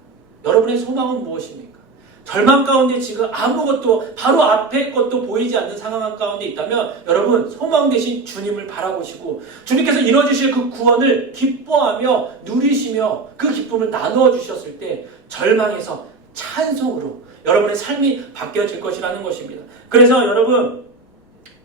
여러분의 소망은 무엇입니까? 절망 가운데 지금 아무것도 바로 앞에 것도 보이지 않는 상황 가운데 있다면 여러분 소망 대신 주님을 바라보시고 주님께서 이뤄주실 그 구원을 기뻐하며 누리시며 그 기쁨을 나누어 주셨을 때 절망에서 찬송으로 여러분의 삶이 바뀌어질 것이라는 것입니다. 그래서 여러분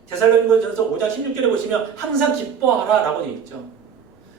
데살로니가전서 5장 16절에 보시면 항상 기뻐하라 라고 되어 있죠.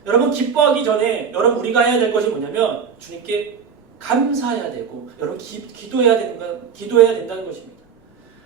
여러분 기뻐하기 전에 여러분 우리가 해야 될 것이 뭐냐면 주님께 감사해야 되고 여러분 기도해야 된다는 것입니다.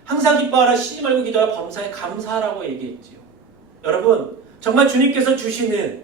항상 기뻐하라 쉬지 말고 기도하라 범사에 감사하라고 얘기했지요. 여러분 정말 주님께서 주시는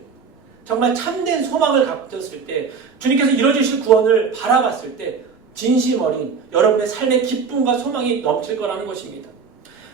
정말 참된 소망을 가졌을 때 주님께서 이뤄주실 구원을 바라봤을 때 진심 어린 여러분의 삶의 기쁨과 소망이 넘칠 거라는 것입니다.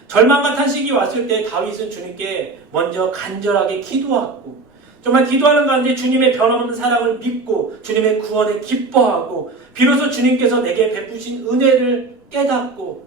절망과 탄식이 왔을 때 다윗은 주님께 먼저 간절하게 기도하고 정말 기도하는 가운데 주님의 변함없는 사랑을 믿고 주님의 구원에 기뻐하고 비로소 주님께서 내게 베푸신 은혜를 깨닫고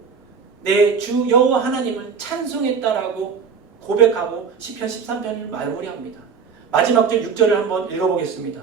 내 주 여호와 하나님을 찬송했다라고 고백하고 시편 13편을 마무리합니다. 마지막 절 6절을 한번 읽어보겠습니다.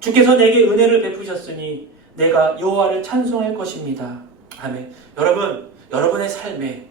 주께서 내게 은혜를 베푸셨으니 내가 여호와를 찬송할 것입니다. 아멘. 여러분, 여러분의 삶에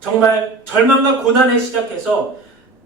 정말 절망과 고난에 시작해서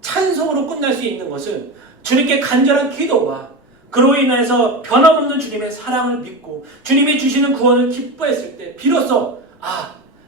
찬송으로 끝날 수 있는 것은 주님께 간절한 기도와 그로 인해서 변함없는 주님의 사랑을 믿고 주님이 주시는 구원을 기뻐했을 때 비로소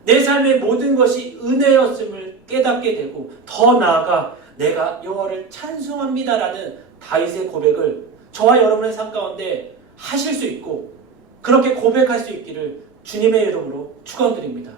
내 삶의 모든 것이 은혜였음을 깨닫게 되고 더 나아가 내가 여호와를 찬송합니다라는 다윗의 고백을 저와 여러분의 삶 가운데 하실 수 있고 그렇게 고백할 수 있기를 주님의 이름으로 축원드립니다.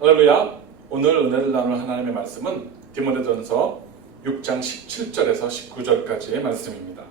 할렐루야. 오늘 은혜를 나눌 하나님의 말씀은 디모데전서 6장 17절에서 19절까지의 말씀입니다.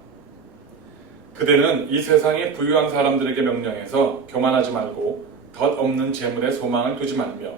그대는 이 세상의 부유한 사람들에게 명령해서 교만하지 말고 덧없는 재물에 소망을 두지 말며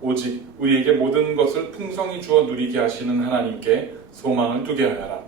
오직 우리에게 모든 것을 풍성히 주어 누리게 하시는 하나님께 소망을 두게 하여라.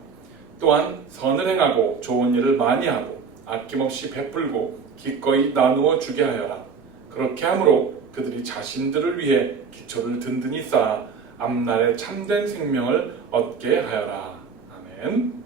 또한 선을 행하고 좋은 일을 많이 하고 아낌없이 베풀고 기꺼이 나누어 주게 하여라. 그렇게 함으로 그들이 자신들을 위해 기초를 든든히 쌓아 앞날에 참된 생명을 얻게 하여라. 아멘.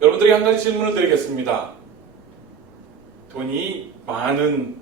여러분들에게 한 가지 질문을 드리겠습니다. 돈이 많은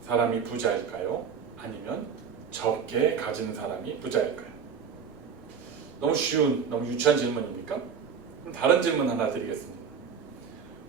사람이 부자일까요? 아니면 적게 가진 사람이 부자일까요? 너무 쉬운, 너무 유치한 질문입니까? 그럼 다른 질문 하나 드리겠습니다.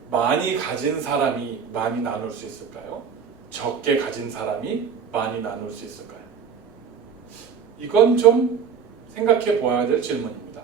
많이 가진 사람이 많이 나눌 수 있을까요? 적게 가진 사람이 많이 나눌 수 있을까요? 이건 좀 생각해 보아야 될 질문입니다.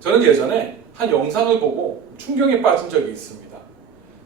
저는 예전에 한 영상을 보고 충격에 빠진 적이 있습니다.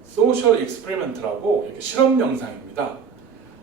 소셜 익스페리먼트라고 이렇게 실험 영상입니다.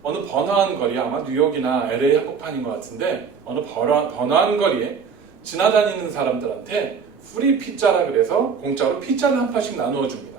어느 번화한 거리, 아마 뉴욕이나 LA 한복판인 것 같은데 어느 번화한 거리에 지나다니는 사람들한테 프리 피자라 그래서 공짜로 피자를 한 판씩 나누어 줍니다.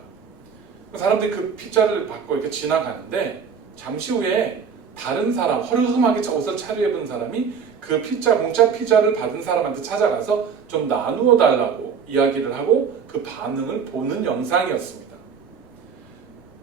사람들이 그 피자를 받고 이렇게 지나가는데 잠시 후에 다른 사람, 허름하게 옷을 차려입은 사람이 그 피자, 공짜 피자를 받은 사람한테 찾아가서 좀 나누어 달라고 이야기를 하고 그 반응을 보는 영상이었습니다.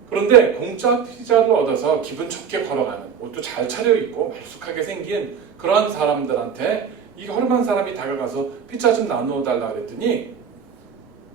그런데 공짜 피자를 얻어서 기분 좋게 걸어가는, 옷도 잘 차려입고 말쑥하게 생긴 그러한 사람들한테 이 허름한 사람이 다가가서 피자 좀 나누어 달라고 그랬더니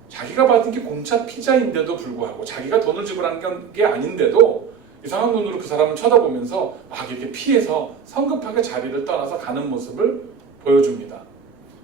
자기가 받은 게 공짜 피자인데도 불구하고 자기가 돈을 지불한 게 아닌데도 이상한 눈으로 그 사람을 쳐다보면서 막 이렇게 피해서 성급하게 자리를 떠나서 가는 모습을 보여줍니다.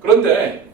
그런데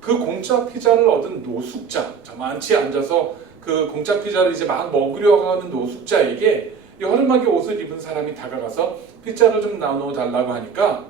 그 공짜 피자를 얻은 노숙자, 저만치 앉아서 그 공짜 피자를 이제 막 먹으려고 하는 노숙자에게 이 허름하게 옷을 입은 사람이 다가가서 피자를 좀 나누어 달라고 하니까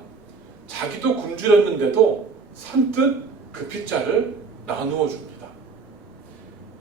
자기도 굶주렸는데도 선뜻 그 피자를 나누어 줍니다.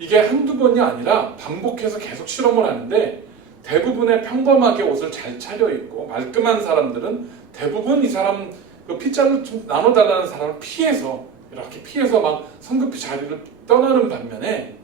이게 한두 번이 아니라 반복해서 계속 실험을 하는데 대부분의 평범하게 옷을 잘 차려입고 말끔한 사람들은 대부분 이 사람 그 피자를 좀 나눠달라는 사람을 피해서 이렇게 피해서 막 성급히 자리를 떠나는 반면에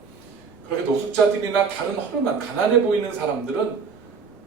그렇게 노숙자들이나 다른 허름한 가난해 보이는 사람들은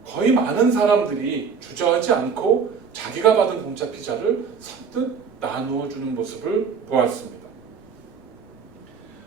거의 많은 사람들이 주저하지 않고 자기가 받은 공짜 피자를 선뜻 나누어 주는 모습을 보았습니다.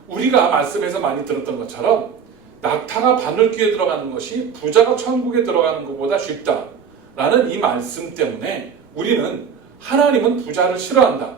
우리가 말씀에서 많이 들었던 것처럼 낙타가 바늘귀에 들어가는 것이 부자가 천국에 들어가는 것보다 쉽다라는 이 말씀 때문에 우리는 하나님은 부자를 싫어한다,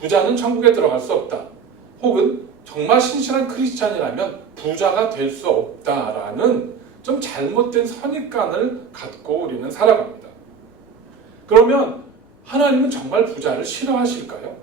부자는 천국에 들어갈 수 없다, 혹은 정말 신실한 크리스찬이라면 부자가 될 수 없다라는 좀 잘못된 선입관을 갖고 우리는 살아갑니다. 그러면 하나님은 정말 부자를 싫어하실까요?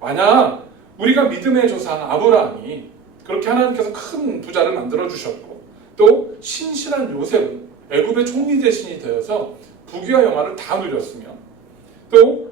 만약 우리가 믿음의 조상 아브라함이 그렇게 하나님께서 큰 부자를 만들어 주셨고 또 신실한 요셉은 애굽의 총리 대신이 되어서 부귀와 영화를 다 누렸으며 또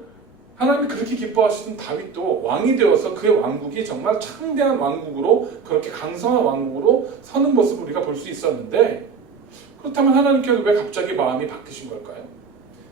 하나님이 그렇게 기뻐하시던 다윗도 왕이 되어서 그의 왕국이 정말 창대한 왕국으로 그렇게 강성한 왕국으로 서는 모습을 우리가 볼 수 있었는데 그렇다면 하나님께서 왜 갑자기 마음이 바뀌신 걸까요?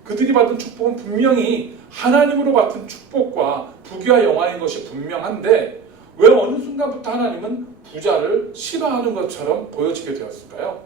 그들이 받은 축복은 분명히 하나님으로 받은 축복과 부귀와 영화인 것이 분명한데 왜 어느 순간부터 하나님은 부자를 싫어하는 것처럼 보여지게 되었을까요?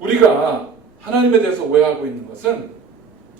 우리가 하나님에 대해서 오해하고 있는 것은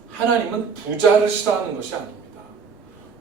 하나님은 부자를 싫어하는 것이 아닙니다.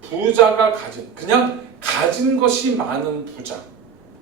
부자가 그냥 가진 것이 많은 부자.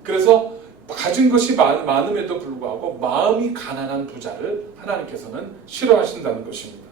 그래서 가진 것이 많음에도 불구하고 마음이 가난한 부자를 하나님께서는 싫어하신다는 것입니다.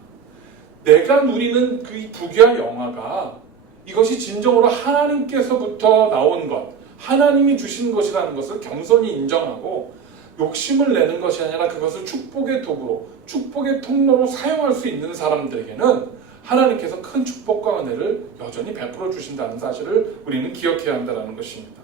내가 누리는 그 부귀와 영화가 이것이 진정으로 하나님께서부터 나온 것, 하나님이 주신 것이라는 것을 겸손히 인정하고 욕심을 내는 것이 아니라 그것을 축복의 도구로, 축복의 통로로 사용할 수 있는 사람들에게는 하나님께서 큰 축복과 은혜를 여전히 베풀어 주신다는 사실을 우리는 기억해야 한다는 것입니다.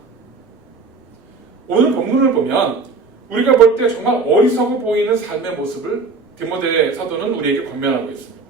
오늘 본문을 보면 우리가 볼 때 정말 어리석어 보이는 삶의 모습을 디모데 사도는 우리에게 권면하고 있습니다.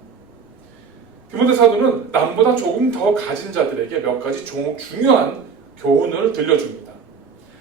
디모데 사도는 남보다 조금 더 가진 자들에게 몇 가지 중요한 교훈을 들려줍니다.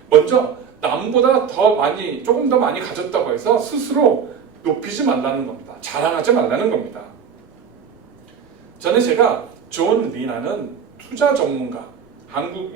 먼저 남보다 조금 더 많이 가졌다고 해서 스스로 높이지 말라는 겁니다. 자랑하지 말라는 겁니다. 전에 제가 존 리나는 투자 전문가,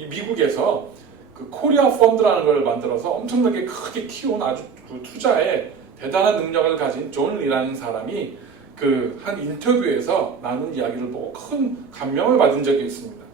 미국에서 그 코리아 펀드라는 걸 만들어서 엄청나게 크게 키운 아주 그 투자에 대단한 능력을 가진 존 리라는 사람이 그 한 인터뷰에서 나눈 이야기를 보고 큰 감명을 받은 적이 있습니다.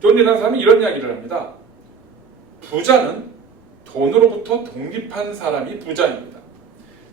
존 리라는 사람이 이런 이야기를 합니다. 부자는 돈으로부터 독립한 사람이 부자입니다.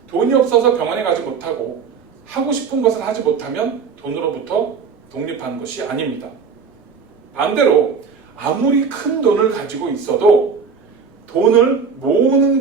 돈이 없어서 병원에 가지 못하고 하고 싶은 것을 하지 못하면 돈으로부터 독립한 것이 아닙니다. 반대로 아무리 큰 돈을 가지고 있어도 돈을 모으는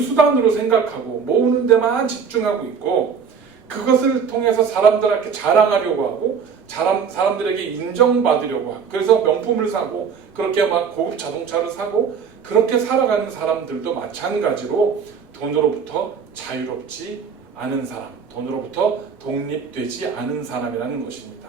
수단으로 생각하고 모으는 데만 집중하고 있고 그것을 통해서 사람들한테 자랑하려고 하고 사람들에게 인정받으려고 하고 그래서 명품을 사고 그렇게 막 고급 자동차를 사고 그렇게 살아가는 사람들도 마찬가지로 돈으로부터 자유롭지 않은 사람, 돈으로부터 독립되지 않은 사람이라는 것입니다.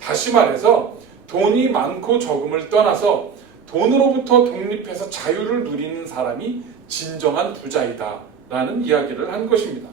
다시 말해서 돈이 많고 적음을 떠나서 돈으로부터 독립해서 자유를 누리는 사람이 진정한 부자이다 라는 이야기를 한 것입니다.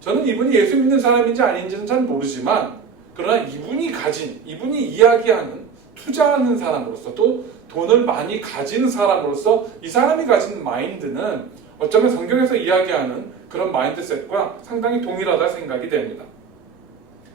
저는 이분이 예수 믿는 사람인지 아닌지는 잘 모르지만 그러나 이분이 이야기하는 투자하는 사람으로서 또 돈을 많이 가진 사람으로서 이 사람이 가진 마인드는 어쩌면 성경에서 이야기하는 그런 마인드셋과 상당히 동일하다 생각이 됩니다.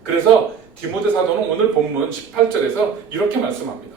그래서 디모데 사도는 오늘 본문 18절에서 이렇게 말씀합니다.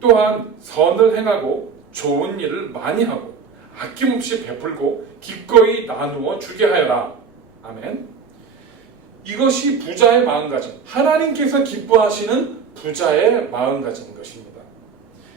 또한 선을 행하고 좋은 일을 많이 하고 아낌없이 베풀고 기꺼이 나누어 주게 하여라. 아멘. 이것이 부자의 마음가짐, 하나님께서 기뻐하시는 부자의 마음가짐인 것입니다.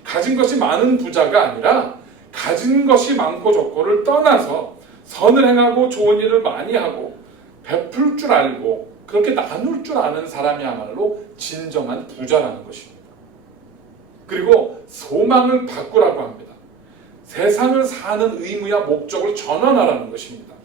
가진 것이 많은 부자가 아니라 가진 것이 많고 적고를 떠나서 선을 행하고 좋은 일을 많이 하고 베풀 줄 알고 그렇게 나눌 줄 아는 사람이야말로 진정한 부자라는 것입니다. 그리고 소망을 바꾸라고 합니다. 세상을 사는 의무와 목적을 전환하라는 것입니다.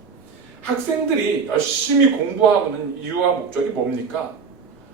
학생들이 열심히 공부하는 이유와 목적이 뭡니까?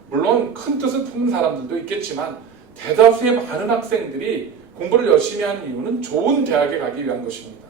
물론 큰 뜻을 품는 사람들도 있겠지만 대다수의 많은 학생들이 공부를 열심히 하는 이유는 좋은 대학에 가기 위한 것입니다.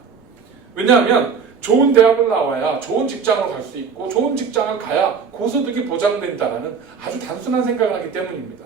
왜냐하면 좋은 대학을 나와야 좋은 직장을 갈 수 있고 좋은 직장을 가야 고소득이 보장된다는 아주 단순한 생각을 하기 때문입니다.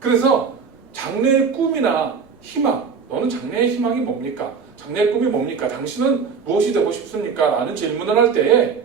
그래서 장래의 꿈이나 희망, 너는 장래의 희망이 뭡니까? 장래의 꿈이 뭡니까? 당신은 무엇이 되고 싶습니까? 라는 질문을 할 때에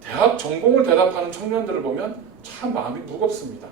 대학 전공을 대답하는 청년들을 보면 참 마음이 무겁습니다.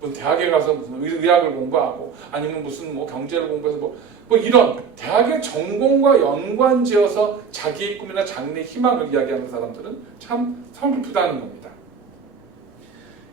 무슨 대학에 가서 무슨 의학을 공부하고 아니면 무슨 경제를 공부해서 뭐 이런 대학의 전공과 연관지어서 자기의 꿈이나 장래의 희망을 이야기하는 사람들은 참 서글프다는 겁니다.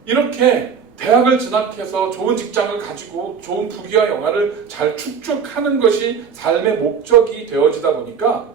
이렇게 대학을 진학해서 좋은 직장을 가지고 좋은 부귀와 영화를 잘 축적하는 것이 삶의 목적이 되어지다 보니까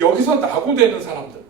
여기서 낙오되는 사람들,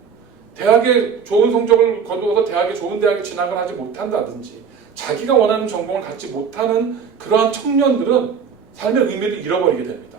대학에 좋은 성적을 거두어서 대학에 좋은 대학에 진학을 하지 못한다든지 자기가 원하는 전공을 갖지 못하는 그러한 청년들은 삶의 의미를 잃어버리게 됩니다.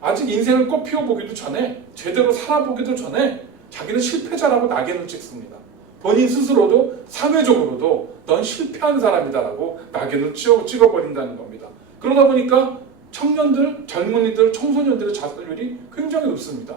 아직 인생을 꽃 피워보기도 전에, 제대로 살아보기도 전에 자기는 실패자라고 낙인을 찍습니다. 본인 스스로도 사회적으로도 넌 실패한 사람이다라고 낙인을 찍어버린다는 겁니다. 그러다 보니까 청년들, 젊은이들, 청소년들의 자살률이 굉장히 높습니다.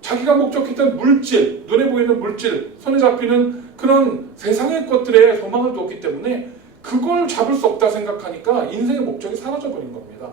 자기가 목적했던 물질, 눈에 보이는 물질, 손에 잡히는 그런 세상의 것들에 소망을 두었기 때문에 그걸 잡을 수 없다 생각하니까 인생의 목적이 사라져버린 겁니다.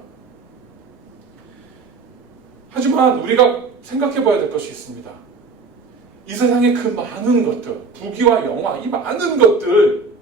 하지만 우리가 생각해 봐야 될 것이 있습니다. 이 세상의 그 많은 것들, 부귀와 영화, 이 많은 것들,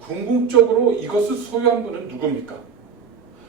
궁극적으로 이것을 소유한 분은 누굽니까?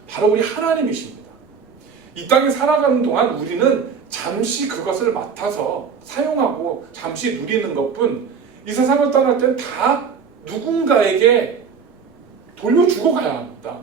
바로 우리 하나님이십니다. 이 땅에 살아가는 동안 우리는 잠시 그것을 맡아서 사용하고 잠시 누리는 것뿐, 이 세상을 떠날 땐 다 누군가에게 돌려주고 가야 합니다.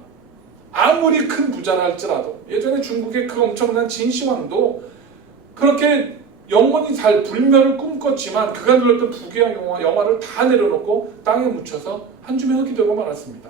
아무리 큰 부자라 할지라도, 예전에 중국의 그 엄청난 진시황도 그렇게 영원히 잘 불멸을 꿈꿨지만 그가 누렸던 부귀와 영화를 다 내려놓고 땅에 묻혀서 한 줌의 흙이 되고 말았습니다.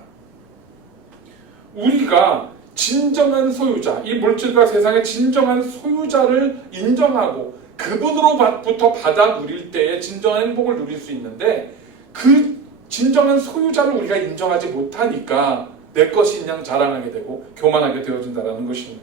우리가 진정한 소유자, 이 물질과 세상의 진정한 소유자를 인정하고 그분으로부터 받아 누릴 때에 진정한 행복을 누릴 수 있는데, 그 진정한 소유자를 우리가 인정하지 못하니까 내 것인 양 자랑하게 되고 교만하게 되어진다는 것입니다.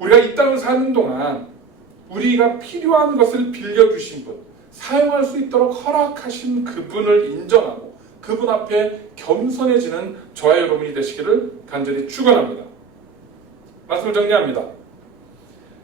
우리가 이 땅을 사는 동안 우리가 필요한 것을 빌려주신 분, 사용할 수 있도록 허락하신 그분을 인정하고 그분 앞에 겸손해지는 저와 여러분이 되시기를 간절히 축원합니다. 말씀을 정리합니다.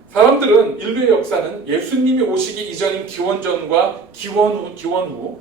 사람들은, 인류의 역사는 예수님이 오시기 이전인 기원전과 기원 후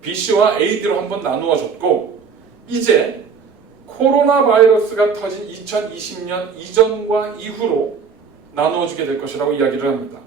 BC와 AD로 한번 나누어졌고, 이제 코로나 바이러스가 터진 2020년 이전과 이후로 나누어지게 될 것이라고 이야기를 합니다.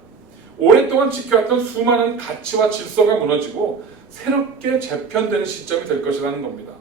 오랫동안 지켜왔던 수많은 가치와 질서가 무너지고 새롭게 재편되는 시점이 될 것이라는 겁니다.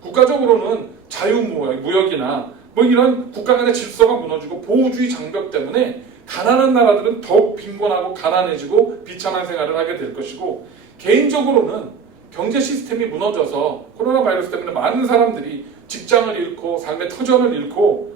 국가적으로는 자유무역이나 이런 국가 간의 질서가 무너지고 보호주의 장벽 때문에 가난한 나라들은 더욱 빈곤하고 가난해지고 비참한 생활을 하게 될 것이고, 개인적으로는 경제 시스템이 무너져서 코로나 바이러스 때문에 많은 사람들이 직장을 잃고 삶의 터전을 잃고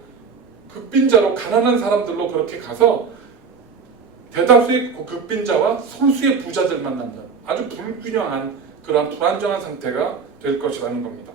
극빈자로, 가난한 사람들로 그렇게 가서 대다수의 극빈자와 소수의 부자들만 남는 아주 불균형한 그러한 불안정한 상태가 될 것이라는 겁니다.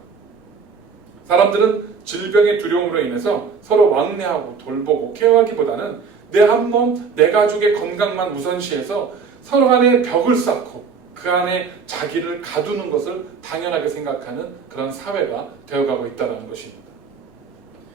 사람들은 질병의 두려움으로 인해서 서로 왕래하고 돌보고 케어하기보다는 내 한 몸, 내 가족의 건강만 우선시해서 서로 간에 벽을 쌓고 그 안에 자기를 가두는 것을 당연하게 생각하는 그런 사회가 되어가고 있다는 것입니다.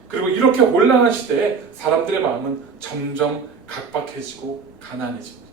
그리고 이렇게 혼란한 시대에 사람들의 마음은 점점 각박해지고 가난해집니다.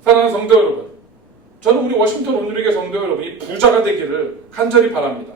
사랑하는 성도 여러분, 저는 우리 워싱턴 온누리교회 성도 여러분이 부자가 되기를 간절히 바랍니다.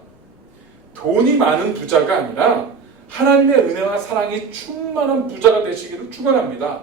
돈이 많은 부자가 아니라 하나님의 은혜와 사랑이 충만한 부자가 되시기를 축원합니다.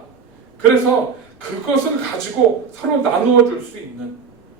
그래서 그것을 가지고 서로 나누어 줄 수 있는,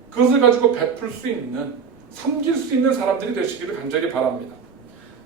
그것을 가지고 베풀 수 있는, 섬길 수 있는 사람들이 되시기를 간절히 바랍니다.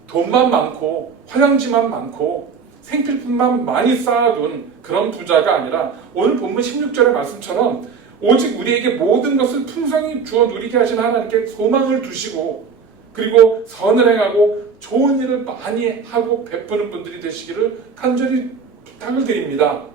돈만 많고 화장지만 많고 생필품만 많이 쌓아둔 그런 부자가 아니라, 오늘 본문 16절의 말씀처럼 오직 우리에게 모든 것을 풍성히 주어 누리게 하신 하나님께 소망을 두시고, 그리고 선을 행하고 좋은 일을 많이 하고 베푸는 분들이 되시기를 간절히 부탁을 드립니다.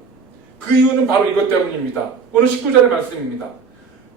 그 이유는 바로 이것 때문입니다. 오늘 19절의 말씀입니다.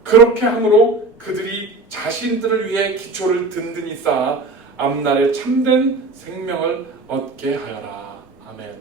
그렇게 함으로 그들이 자신들을 위해 기초를 든든히 쌓아 앞날에 참된 생명을 얻게 하여라. 아멘.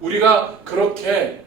우리가 그렇게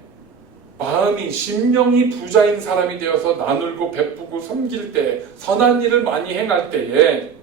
마음이, 심령이 부자인 사람이 되어서 나누고 베푸고 섬길 때, 선한 일을 많이 행할 때에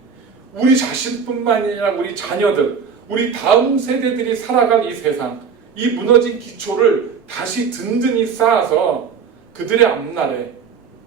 우리 자신뿐만 아니라 우리 자녀들, 우리 다음 세대들이 살아갈 이 세상, 이 무너진 기초를 다시 든든히 쌓아서 그들의 앞날에,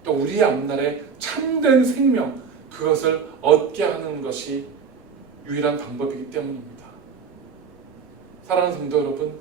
또 우리의 앞날에 참된 생명, 그것을 얻게 하는 것이 유일한 방법이기 때문입니다. 사랑하는 성도 여러분,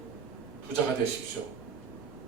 부자가 되십시오.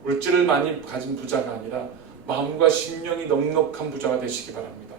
물질을 많이 가진 부자가 아니라 마음과 심령이 넉넉한 부자가 되시기 바랍니다.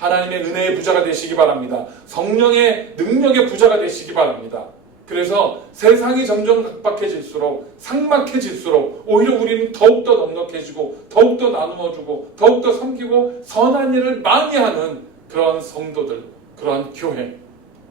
하나님의 은혜의 부자가 되시기 바랍니다. 성령의 능력의 부자가 되시기 바랍니다. 그래서 세상이 점점 각박해질수록 삭막해질수록 오히려 우리는 더욱더 넉넉해지고 더욱더 나누어주고 더욱더 섬기고 선한 일을 많이 하는 그러한 성도들, 그러한 교회,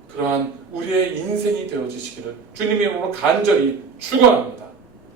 그러한 우리의 인생이 되어지시기를 주님의 이름으로 간절히 축원합니다.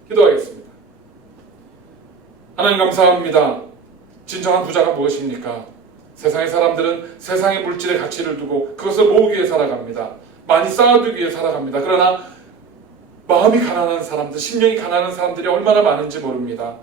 기도하겠습니다. 하나님 감사합니다. 진정한 부자가 무엇입니까? 세상의 사람들은 세상의 물질의 가치를 두고 그것을 모으기 위해 살아갑니다. 많이 쌓아두기 위해 살아갑니다. 그러나 마음이 가난한 사람들, 심령이 가난한 사람들이 얼마나 많은지 모릅니다.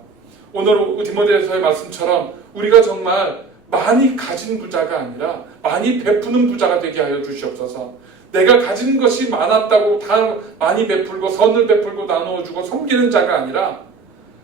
오늘 디모데서의 말씀처럼 우리가 정말 많이 가진 부자가 아니라 많이 베푸는 부자가 되게 하여 주시옵소서. 내가 가진 것이 많았다고 다 많이 베풀고 선을 베풀고 나누어주고 섬기는 자가 아니라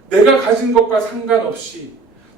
내가 가진 것과 상관없이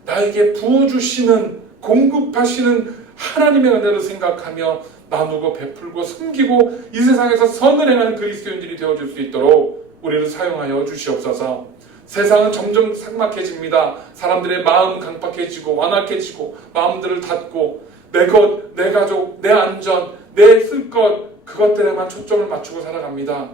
나에게 부어주시는 공급하시는 하나님의 은혜를 생각하며 나누고 베풀고 섬기고 이 세상에서 선을 행하는 그리스도인들이 되어줄 수 있도록 우리를 사용하여 주시옵소서. 세상은 점점 삭막해집니다. 사람들의 마음 강박해지고 완악해지고 마음들을 닫고 내 것, 내 가족, 내 안전, 내 쓸 것 그것들에만 초점을 맞추고 살아갑니다.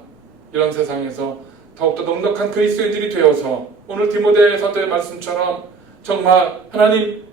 이런 세상에서 더욱더 넉넉한 그리스도인들이 되어서 오늘 디모데 서도의 말씀처럼 정말 하나님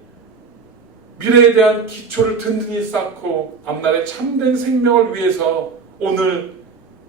미래에 대한 기초를 든든히 쌓고 앞날의 참된 생명을 위해서 오늘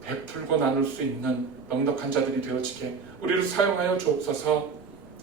베풀고 나눌 수 있는 넉넉한 자들이 되어지게 우리를 사용하여 주옵소서.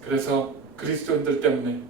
그래서 그리스도인들 때문에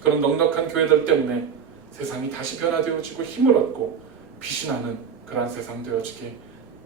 그런 넉넉한 교회들 때문에 세상이 다시 변화되어지고 힘을 얻고 빛이 나는 그러한 세상 되어지게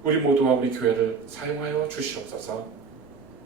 우리 모두와 우리 교회를 사용하여 주시옵소서.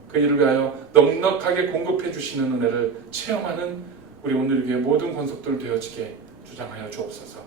그 일을 위하여 넉넉하게 공급해 주시는 은혜를 체험하는 우리 오늘 교회 모든 권속들 되어지게 주장하여 주옵소서.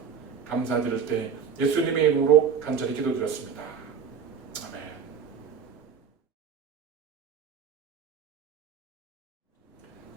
감사드릴 때 예수님의 이름으로 간절히 기도드렸습니다. 아멘.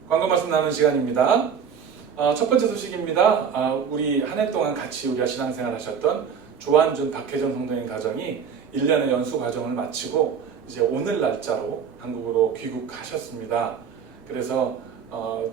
광고 말씀 나누는 시간입니다. 첫 번째 소식입니다. 우리 한 해 동안 같이 우리가 신앙생활 하셨던 조한준, 박혜전 성도님 가정이 1년의 연수 과정을 마치고 이제 오늘 날짜로 한국으로 귀국하셨습니다. 그래서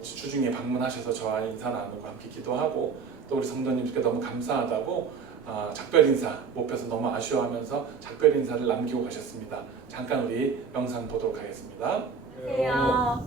주중에 방문하셔서 저와 인사 나누고 함께 기도하고 또 우리 성도님들께 너무 감사하다고 작별 인사 못 뵈서 너무 아쉬워하면서 작별 인사를 남기고 가셨습니다. 잠깐 우리 영상 보도록 하겠습니다. 안녕하세요.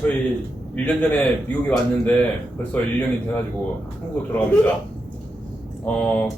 저희 1년 전에 미국에 왔는데 벌써 1년이 돼가지고 한국으로 돌아갑니다.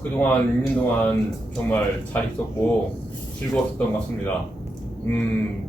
그동안 1년 동안 정말 잘 있었고 즐거웠었던 것 같습니다.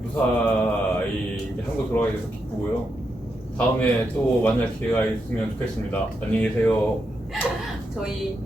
무사히 이제 한국 돌아가게 돼서 기쁘고요. 다음에 또 만날 기회가 있으면 좋겠습니다. 안녕히 계세요. 저희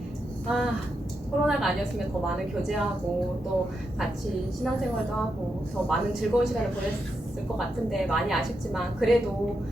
코로나가 아니었으면 더 많은 교제하고 또 같이 신앙생활도 하고 더 많은 즐거운 시간을 보냈을 것 같은데 많이 아쉽지만 그래도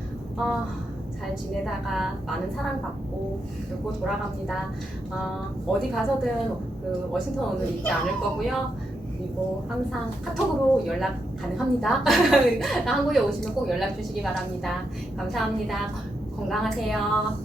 잘 지내다가 많은 사랑받고 그리고 돌아갑니다. 어디 가서든 그 워싱턴 오늘 잊지 않을 거고요. 그리고 항상 카톡으로 연락 가능합니다. 한국에 오시면 꼭 연락 주시기 바랍니다. 감사합니다. 건강하세요.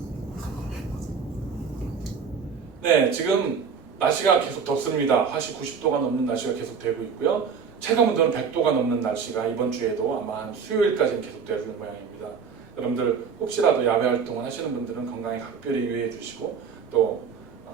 네, 지금 날씨가 계속 덥습니다. 화씨 90도가 넘는 날씨가 계속 되고 있고요. 체감온도는 100도가 넘는 날씨가 이번 주에도 아마 한 수요일까지는 계속 되는 모양입니다. 여러분들 혹시라도 야외 활동을 하시는 분들은 건강에 각별히 유의해 주시고 또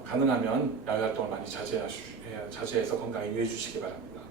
가능하면 야외 활동을 많이 자제해서 건강에 유의해 주시기 바랍니다.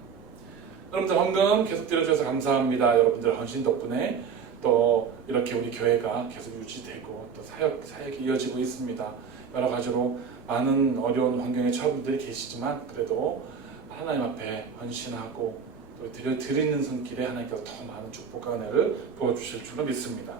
여러분들 헌금 계속 드려주셔서 감사합니다. 여러분들 헌신 덕분에 또 이렇게 우리 교회가 계속 유지되고 또 사역이 이어지고 있습니다. 여러 가지로 많은 어려운 환경에 처한 분들이 계시지만 그래도 하나님 앞에 헌신하고 또 드리는 손길에 하나님께서 더 많은 축복과 은혜를 부어주실 줄로 믿습니다.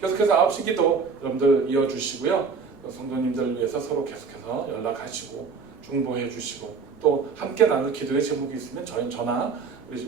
계속해서 9시 기도 여러분들 이어주시고요. 성도님들을 위해서 서로 계속해서 연락하시고 중보해 주시고 또 함께 나눌 기도의 제목이 있으면 저나 우리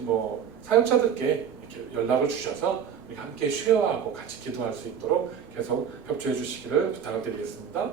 사역자들께 이렇게 연락을 주셔서 우리 함께 쉐어하고 같이 기도할 수 있도록 계속 협조해 주시기를 부탁을 드리겠습니다.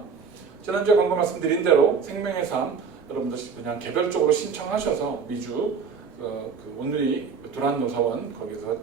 지난주에 광고 말씀드린 대로 생명의 삶 여러분들 그냥 개별적으로 신청하셔서 미주 오늘이 두란 노사원 거기서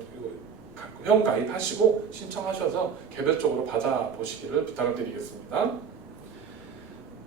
회원 가입하시고 신청하셔서 개별적으로 받아보시기를 부탁을 드리겠습니다.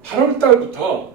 8월 달부터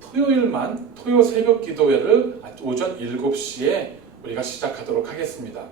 토요일만 토요 새벽 기도회를 오전 7시에 우리가 시작하도록 하겠습니다.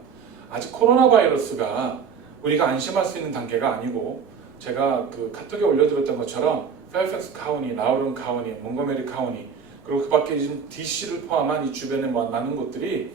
아직 코로나 바이러스가 우리가 안심할 수 있는 단계가 아니고 제가 그 카톡에 올려드렸던 것처럼 펠팩스 카운티, 라우런 카운티, 몽고메리 카운티 그리고 그 밖에 지금 DC를 포함한 이 주변에 많은 곳들이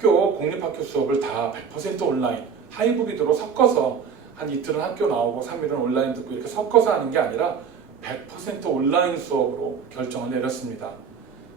공립학교 수업을 다 100% 온라인, 하이브리드로 섞어서 한 이틀은 학교 나오고 3일은 온라인 듣고 이렇게 섞어서 하는 게 아니라 100% 온라인 수업으로 결정을 내렸습니다.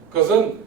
그것은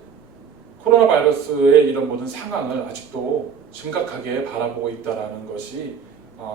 코로나 바이러스의 이런 모든 상황을 아직도 심각하게 바라보고 있다는 것이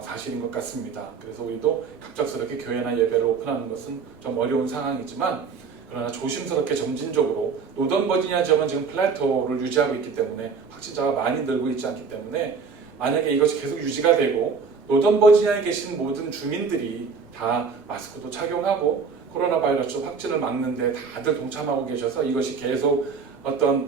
사실인 것 같습니다. 그래서 우리도 갑작스럽게 교회나 예배를 오픈하는 것은 좀 어려운 상황이지만 그러나 조심스럽게 점진적으로 노던 버지니아 지역은 지금 플래토를 유지하고 있기 때문에 확진자가 많이 늘고 있지 않기 때문에 만약에 이것이 계속 유지가 되고 노던 버지니아에 계신 모든 주민들이 다 마스크도 착용하고 코로나 바이러스 확진을 막는데 다들 동참하고 계셔서 이것이 계속 어떤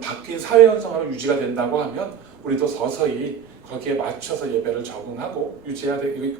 바뀐 사회 현상으로 유지가 된다고 하면 우리도 서서히 거기에 맞춰서 예배를 적응하고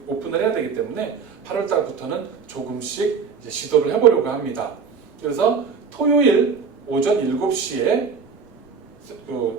오픈을 해야 되기 때문에 8월 달부터는 조금씩 이제 시도를 해보려고 합니다. 그래서 토요일 오전 7시에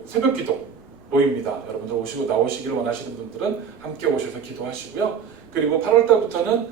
새벽 기도 모입니다. 여러분들 나오시기를 원하시는 분들은 함께 오셔서 기도하시고요. 그리고 8월 달부터는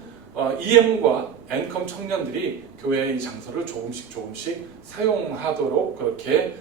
EM과 앤컴 청년들이 교회의 이 장소를 조금씩 사용하도록 그렇게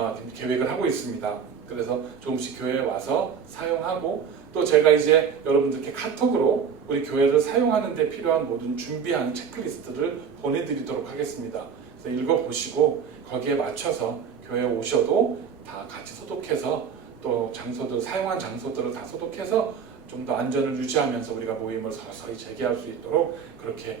계획을 하고 있습니다. 그래서 조금씩 교회에 와서 사용하고 또 제가 이제 여러분들께 카톡으로 우리 교회를 사용하는 데 필요한 모든 준비한 체크리스트를 보내드리도록 하겠습니다. 그래서 읽어보시고 거기에 맞춰서 교회에 오셔도 다 같이 소독해서 또 사용한 장소들을 다 소독해서 좀 더 안전을 유지하면서 우리가 모임을 서서히 재개할 수 있도록 그렇게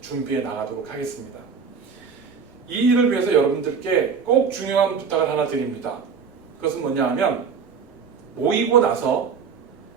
준비해 나가도록 하겠습니다. 이 일을 위해서 여러분들께 꼭 중요한 부탁을 하나 드립니다. 그것은 뭐냐 하면 모이고 나서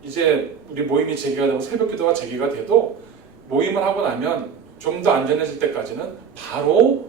이제 우리 모임이 재개가 되고 새벽 기도가 재개가 돼도 모임을 하고 나면 좀 더 안전해질 때까지는 바로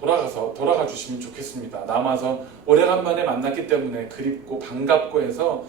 돌아가 주시면 좋겠습니다. 남아서 오래간만에 만났기 때문에 그립고 반갑고 해서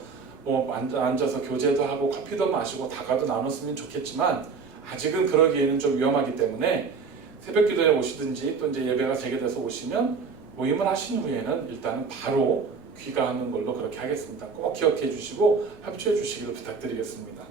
앉아서 교제도 하고 커피도 마시고 다가도 나눴으면 좋겠지만 아직은 그러기에는 좀 위험하기 때문에 새벽 기도에 오시든지 또 이제 예배가 재개돼서 오시면 모임을 하신 후에는 일단은 바로 귀가하는 걸로 그렇게 하겠습니다. 꼭 기억해 주시고 협조해 주시기를 부탁드리겠습니다.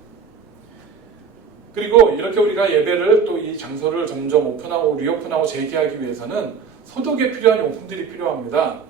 그리고 이렇게 우리가 예배를 또 이 장소를 점점 오픈하고 리오픈하고 재개하기 위해서는 소독에 필요한 용품들이 필요합니다.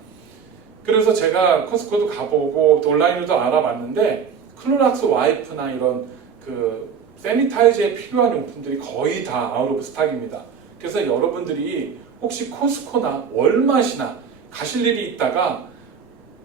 그래서 제가 코스코도 가보고 온라인으로도 알아봤는데 클로락스 와이프나 이런 그 세니타이저에 필요한 용품들이 거의 다 아웃 오브 스탁입니다. 그래서 여러분들이 혹시 코스코나 월마트나 가실 일이 있다가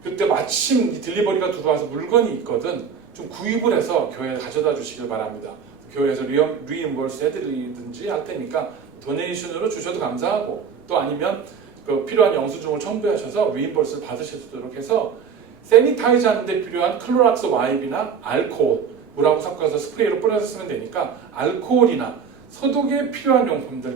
그때 마침 이 딜리버리가 들어와서 물건이 있거든 좀 구입을 해서 교회에 가져다 주시길 바랍니다. 교회에서 리임버스 해드리든지 할 테니까 도네이션으로 주셔도 감사하고 또 아니면 그 필요한 영수증을 첨부하셔서 리임버스를 받으실 수 있도록 해서 세니타이저 하는데 필요한 클로락스 와이프나 알코올 물하고 섞어서 스프레이로 뿌려서 쓰면 되니까 알코올이나 소독에 필요한 용품들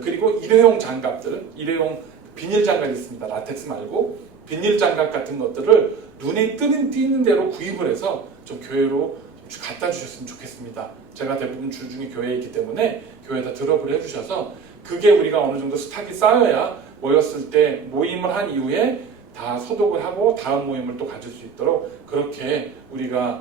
그리고 일회용 장갑들 일회용 비닐 장갑이 있습니다. 라텍스 말고 비닐 장갑 같은 것들을 눈에 띄는 대로 구입을 해서 좀 교회로 좀 갖다 주셨으면 좋겠습니다. 제가 대부분 주 중에 교회에 있기 때문에 교회에다 드롭을 해주셔서 그게 우리가 어느 정도 스탁이 쌓여야 모였을 때 모임을 한 이후에 다 소독을 하고 다음 모임을 또 가질 수 있도록 그렇게 우리가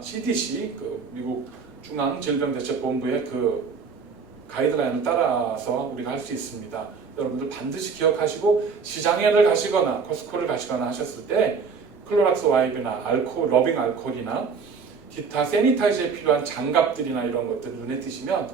CDC 그 미국 중앙질병대책본부의 그 가이드라인을 따라서 우리가 할 수 있습니다. 여러분들 반드시 기억하시고 시장에를 가시거나 코스코를 가시거나 하셨을 때 클로락스 와이프나 알코올, 러빙 알코올이나 기타 세니타이저에 필요한 장갑들이나 이런 것들 눈에 띄시면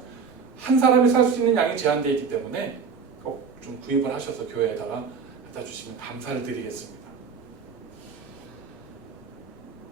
한 사람이 살 수 있는 양이 제한되어 있기 때문에 꼭 좀 구입을 하셔서 교회에다가 갖다 주시면 감사를 드리겠습니다.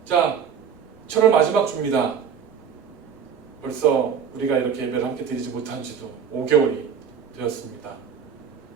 자, 7월 마지막 주입니다. 벌써 우리가 이렇게 예배를 함께 드리지 못한 지도 5개월이 되었습니다.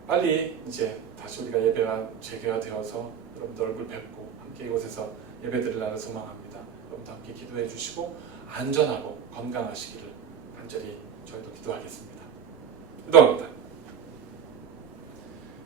빨리 이제 다시 우리가 예배가 재개가 되어서 여러분들 얼굴 뵙고 함께 이곳에서 예배드릴 날을 소망합니다. 여러분들 함께 기도해 주시고 안전하고 건강하시기를 간절히 저희도 기도하겠습니다. 기도합니다.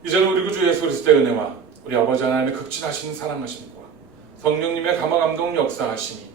이제는 우리 구주 예수 그리스도의 은혜와 우리 아버지 하나님의 극진하신 사랑하심과 성령님의 감화감동 역사하심이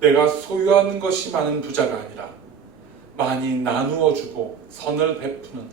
내가 소유하는 것이 많은 부자가 아니라 많이 나누어 주고 선을 베푸는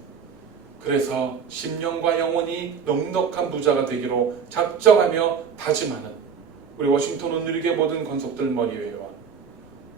그래서 심령과 영혼이 넉넉한 부자가 되기로 작정하며 다짐하는 우리 워싱턴 온누리교회 모든 권속들 머리회와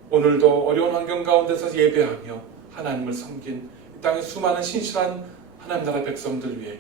오늘도 어려운 환경 가운데서 예배하며 하나님을 섬긴 땅의 수많은 신실한 하나님 나라 백성들 위해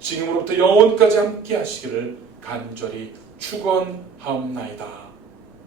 지금으로부터 영원까지 함께 하시기를 간절히 축원하옵나이다.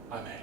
아멘.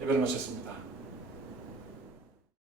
예배를 마쳤습니다.